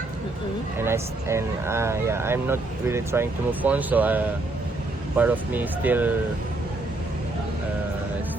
and yeah, I'm not really trying to move on. So part of me still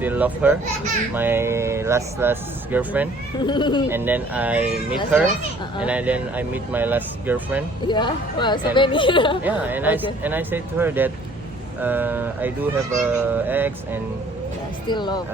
love her, my last girlfriend, and then I meet her, and then I meet my last girlfriend. Yeah. Wow, so And- many. Yeah, and Okay. I said to her that I do have a ex, and Yeah, still love.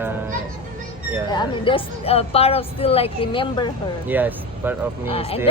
Yeah, I yeah, mean, there's a part of still like remember her. yes, part of me And still.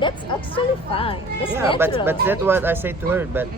that's actually fine. That's Yeah, but natural. that's what I say to her. But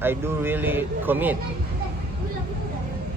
I do really commit.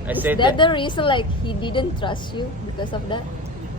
I Is said that the reason like he didn't trust you because of that?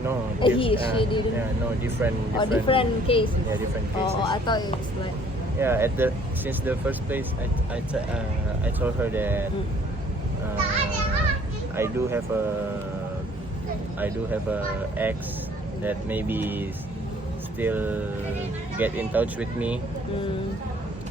no. She didn't? Yeah, no, different. Or different cases? Yeah, different cases. Oh, I thought it's like Yeah, since the first place, I told her that I do have a ex that maybe still get in touch with me, Mm,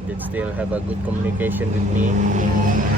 that still have a good communication with me.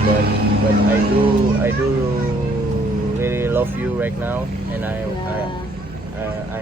yeah. But I do really love you right now, and I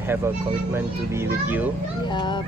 have a commitment to be with you. Yeah.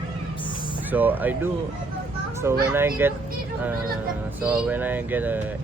So I do. So when I get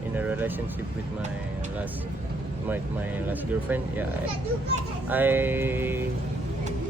in a relationship with my last girlfriend, yeah, I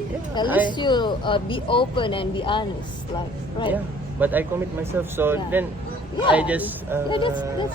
At least you be open and be honest, like, right? yeah. But I commit myself. So Yeah. then Yeah. I just Yeah,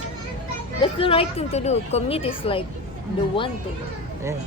that's the right thing to do. Commit is like the one thing. yeah.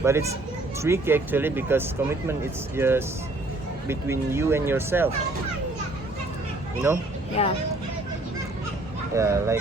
But it's tricky actually because commitment is just between you and yourself. You know? Yeah. Yeah, like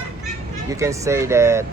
you can say that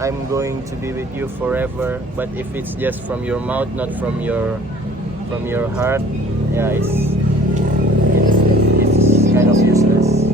I'm going to be with you forever, but if it's just from your mouth, not from your heart, yeah, it's kind of useless.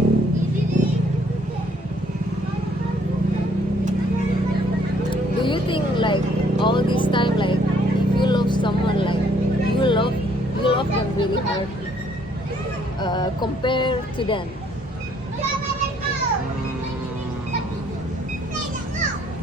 Do you think like all this time, like if you love someone, like you love them really hard, compared to them?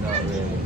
Not really.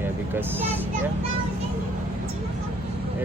Yeah, because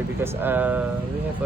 because we have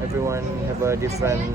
everyone have a different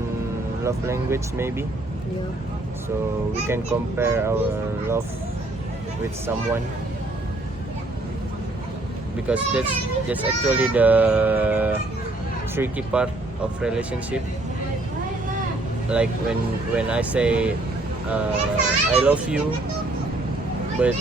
love language maybe, Yeah. so we can compare our love with someone, because that's actually the tricky part of relationship. Like when I say I love you, but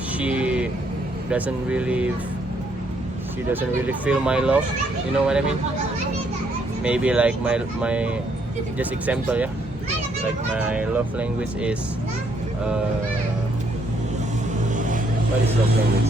she doesn't really feel my love. You know what I mean? Maybe like my just example, yeah. Like my love language is what is love language?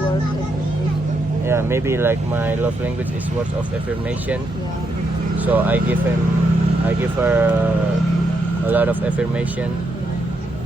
Work affirmation. Yeah, maybe like my love language is words of affirmation. Yeah. So I give her a lot of affirmation,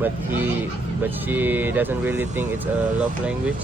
but she doesn't really think it's a love language.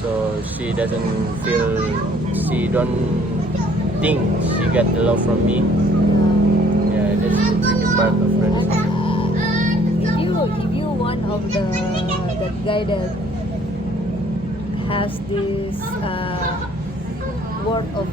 So she don't think she got the love from me. Yeah, that's the tricky part of relationship. If you one of the guy that has this word of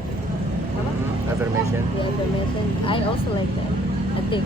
apa? Affirmation. The affirmation, I also like that. I think.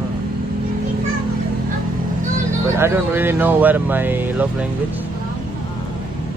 But I don't really know what my love language,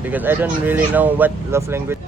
because I don't really know what love language.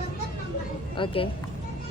Oke,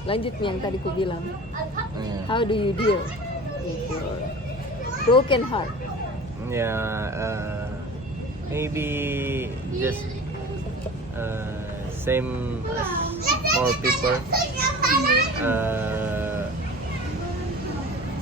lanjut nih yang tadi ku bilang. Yeah. How do you deal with your broken heart? Yeah, maybe just same as more people.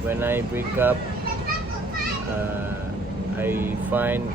When I break up, I find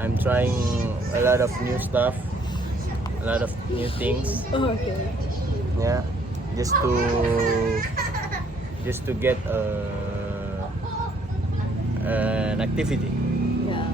I'm trying a lot of new stuff, a lot of new things. Oh, okay. Yeah, just to get an activity. Yeah.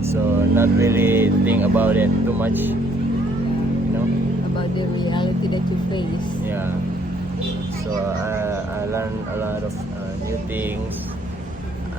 So not really think about it too much, you know. About the reality that you face. Yeah. So I learn a lot of new things.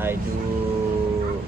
I do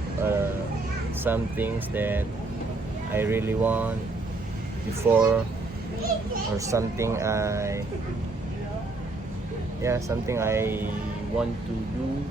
some things that I really want before, or something I want to do,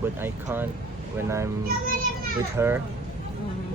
but I can't when I'm with her.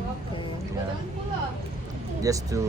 Okay. Yeah. Just to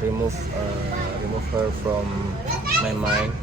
remove her from my mind.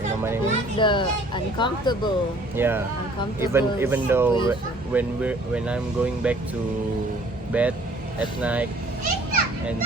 You know what I mean? The uncomfortable. Yeah. Uncomfortable Even though situation. when I'm going back to bed at night and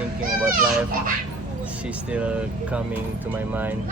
thinking about life, she's still coming to my mind.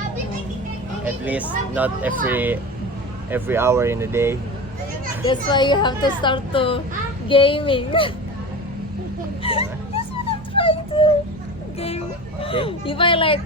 At least not every hour in a day. That's why you have to start to gaming. Yeah. That's what I'm trying to game. Okay. If I like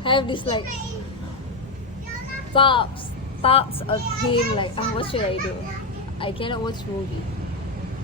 have this like thoughts of him like, what should I do? I cannot watch movie.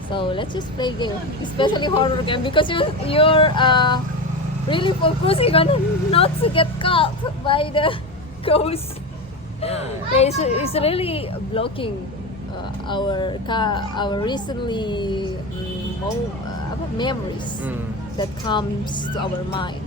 So let's just play game, especially horror game, because you're really focusing on not to get caught by the ghost. Yeah, it's really blocking our recently memories that comes to our mind.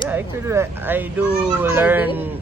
Yeah, actually, I do learn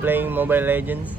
playing Mobile Legends.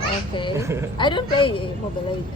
Okay, I don't play Mobile Legends.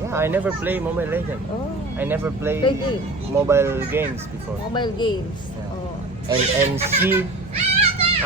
Yeah, I never play Mobile Legends. Oh, I never play Play game. mobile games before. mobile games. Yeah. Oh,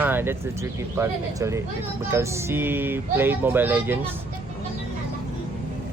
And that's the tricky part actually, because she played Mobile Legends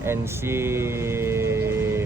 and she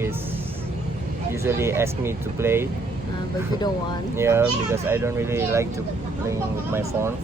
is usually ask me to play. but you don't want. Yeah, because I don't really like to play with my phone.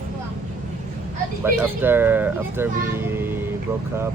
But after we broke up,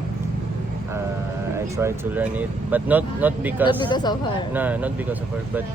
I tried to learn it, but not because Not because of her. no, not because of her, but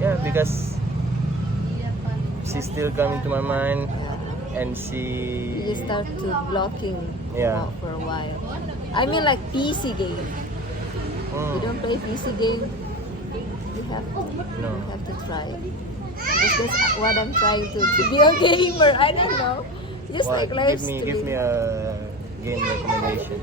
yeah, because she's still coming to my mind, and You just she start to blocking Yeah. for a while. I mean like PC game. You don't play PC game. You have to. No. You have to try. That's what I'm trying to be a gamer. I don't know. Just What? like live Give me a game recommendation.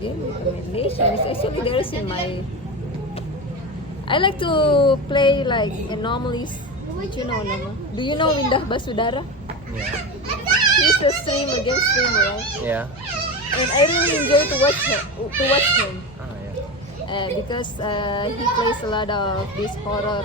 game recommendations. Actually, there's in my. I like to play like anomalies. What you know, Nama? Do you know Windah Basudara? Yeah. He's the game streamer, right? Yeah. And I really enjoy to watch him. Ah, yeah. Because he plays a lot of these horror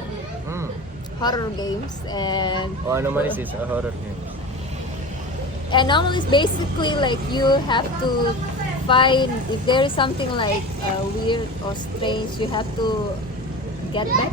games, and Oh, Anomalies is a horror game. anomalies basically like you have to find if there is something like weird or strange, you have to get back,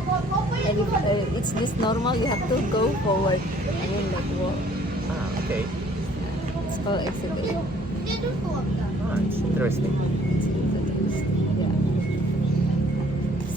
and if it's this normal, you have to go forward. I mean like walk. Ah, okay. It's called exit. Ah, it's interesting. Yeah.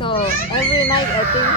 So every night I think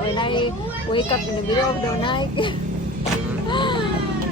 when I wake up in the middle of the night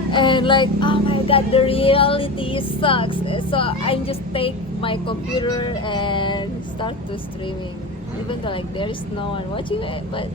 and like, oh my god, the reality sucks. So I just take my computer and start to streaming, even though like there is no one watching it. But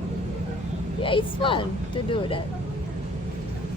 yeah, it's fun to do that.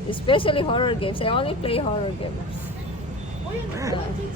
Especially horror games. I only play horror games.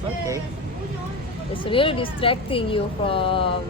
Okay. It's really distracting you from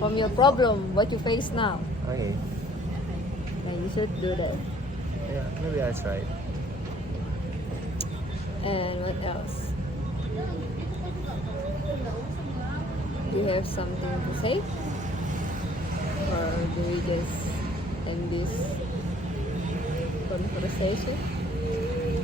from your problem, what you face now. Okay. And you should do that. Yeah, maybe I'll try it. And what else? Do you have something to say? Or do we just end this conversation?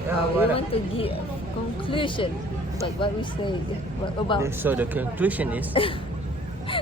Yeah, We want to give conclusion, but what we say, what about? So the conclusion is,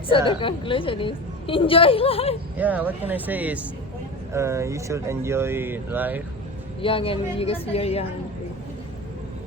So the yeah. conclusion is enjoy life. yeah, what can I say is, you should enjoy life. Young and because you're young.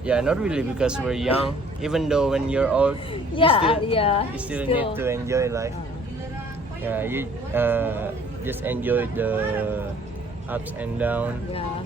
Yeah, not really because we're young. Even though when you're old, Yeah, you still need to enjoy life. Yeah, you just enjoy the ups and downs. Yeah,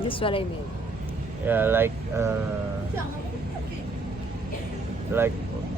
this is what I mean. Yeah, like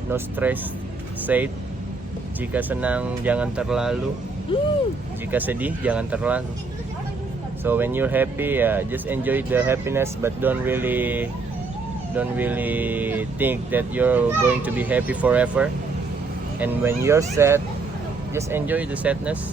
no stress, safe. Jika senang jangan terlalu, jika sedih jangan terlalu. So when you're happy, just enjoy the happiness, but don't really think that you're going to be happy forever. And when you're sad, just enjoy the sadness,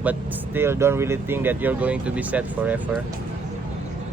but still don't really think that you're going to be sad forever.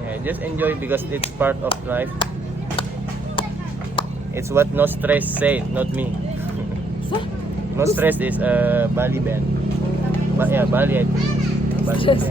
Yeah, just enjoy because it's part of life. It's what No Stress said, not me. No Stress is a Bali band. Bali I think. Bali band.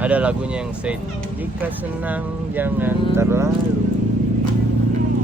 Ada lagunya yang said, jika senang jangan terlalu,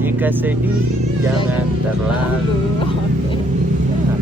jika sedih jangan terlalu. Yeah,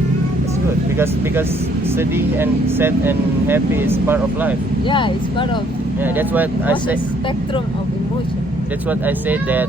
it's good because sedih and sad and happy is part of life. Yeah, it's part of. Yeah, that's what I what's the say. spectrum of emotion. That's what I said that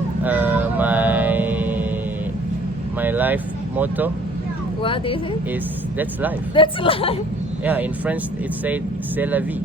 my life motto What is it? is that's life. That's life. Yeah, in French it said c'est la vie.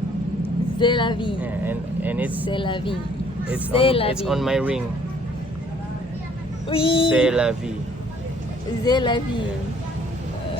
C'est la vie. Yeah, and C'est la vie. it's C'est on, la it's vie. on my ring. Oui. C'est la vie. C'est la vie.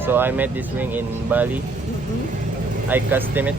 So I made this ring in Bali. Mhm. I custom it.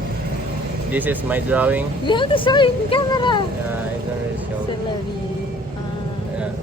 This is my drawing. You have to show it in camera. I don't really show C'est it. la vie. Yeah.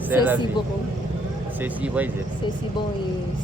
C'est C'est la si vie. bon. C'est si, what is it? C'est si bon is.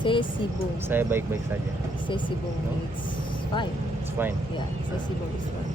C'est si bon. Saya baik-baik saja. C'est si bon. It's fine. It's fine. Yeah. C'est si bon is fine.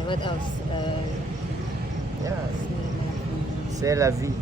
And what else? Yeah. C'est la vie. C'est la vie.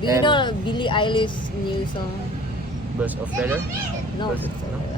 Do you And- know Billie Eilish new song? Birds of feather. No. Birds-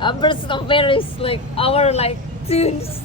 no? Birds of Paris, like our like tunes.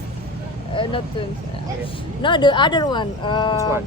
Not tunes. Okay. No, the other one. Which one?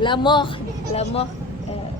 L'amour. L'amour. Ah,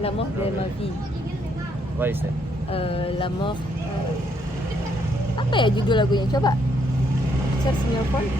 L'amour de ma vie. what is that? L'amour. Apa ya judul lagunya? Coba search in your phone.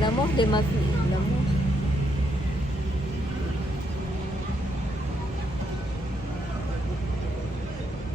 L'amour de ma vie. L'amour.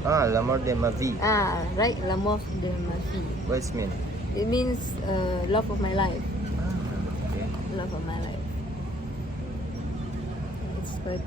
Ah, l'amour de ma vie. Right. L'amour de ma vie. What does it mean? It means love of my life. Okay. Love of my life. It's quite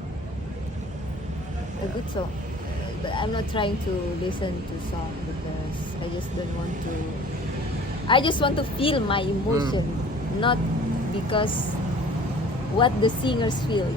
a good song. But I'm not trying to listen to song because I just don't want to. I just want to feel my emotion, not because what the singers feels.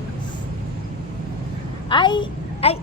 I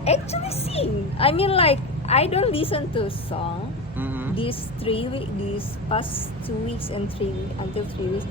actually sing. I mean, like I don't listen to song Mm-hmm. these past 2 weeks and until 3 weeks.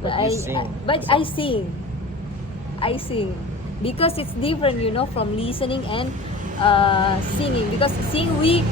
But you sing. I sing because it's different, you know, from listening and singing. Because sing we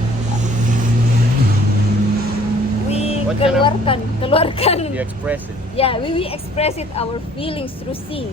What kind of- keluarkan. You express it. Yeah, we express it our feelings through sing.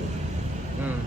Mm.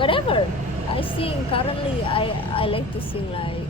Whatever I sing currently, I like to sing like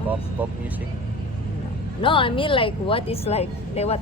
Pop music. no, I mean like what is like what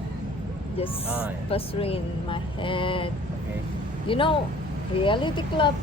just Yeah. pursuing in my head. Okay. You know, Reality Club.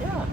Yeah.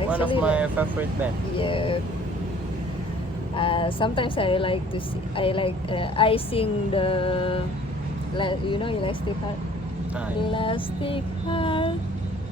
One of Actually, my favorite band. yeah. Sometimes I like to sing. I sing the you know Elastic Heart. Ah, yeah. Elastic Heart,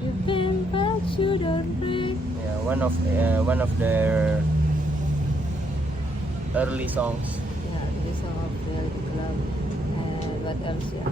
you bend but you don't break. Yeah, one of their early songs. Yeah, this song of Reality Club. And what else? Yeah.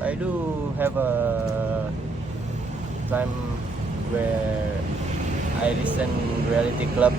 I do have a time where I listen Reality Club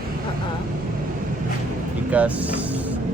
because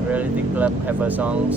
Reality Club have a song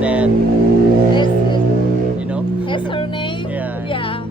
that you know. Has her name? Yeah. Yeah.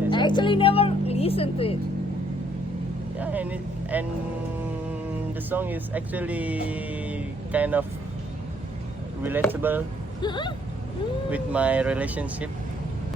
Yes, I actually never listened to it. Yeah, and the song is actually kind of relatable with my relationship.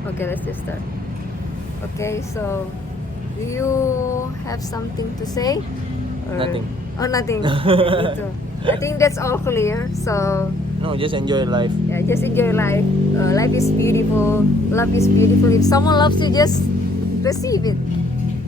Okay, let's just start. Okay, so do you have something to say? Or- Nothing. Oh, nothing. Me too. I think that's all clear. So No, just enjoy life. yeah, just enjoy life. Life is beautiful. Love is beautiful. If someone loves you, just receive it,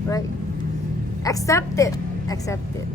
right? Accept it. Accept it.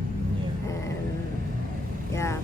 And yeah,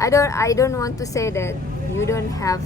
I don't want to say that you don't have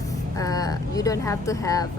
to have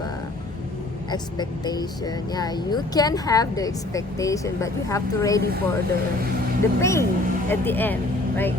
expectation. Yeah, you can have the expectation, but you have to ready for the pain at the end, right?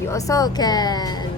You also can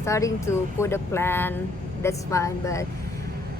starting to put a plan. That's fine, but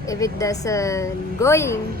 if it doesn't going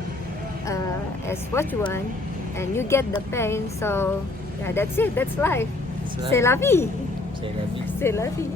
as what you want and you get the pain, so yeah, that's it. That's life. It's life. C'est la vie. C'est la vie. C'est la vie.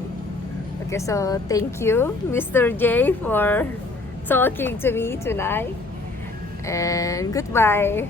Okay, so thank you, Mr. J, for talking to me tonight. And goodbye.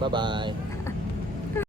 Bye bye.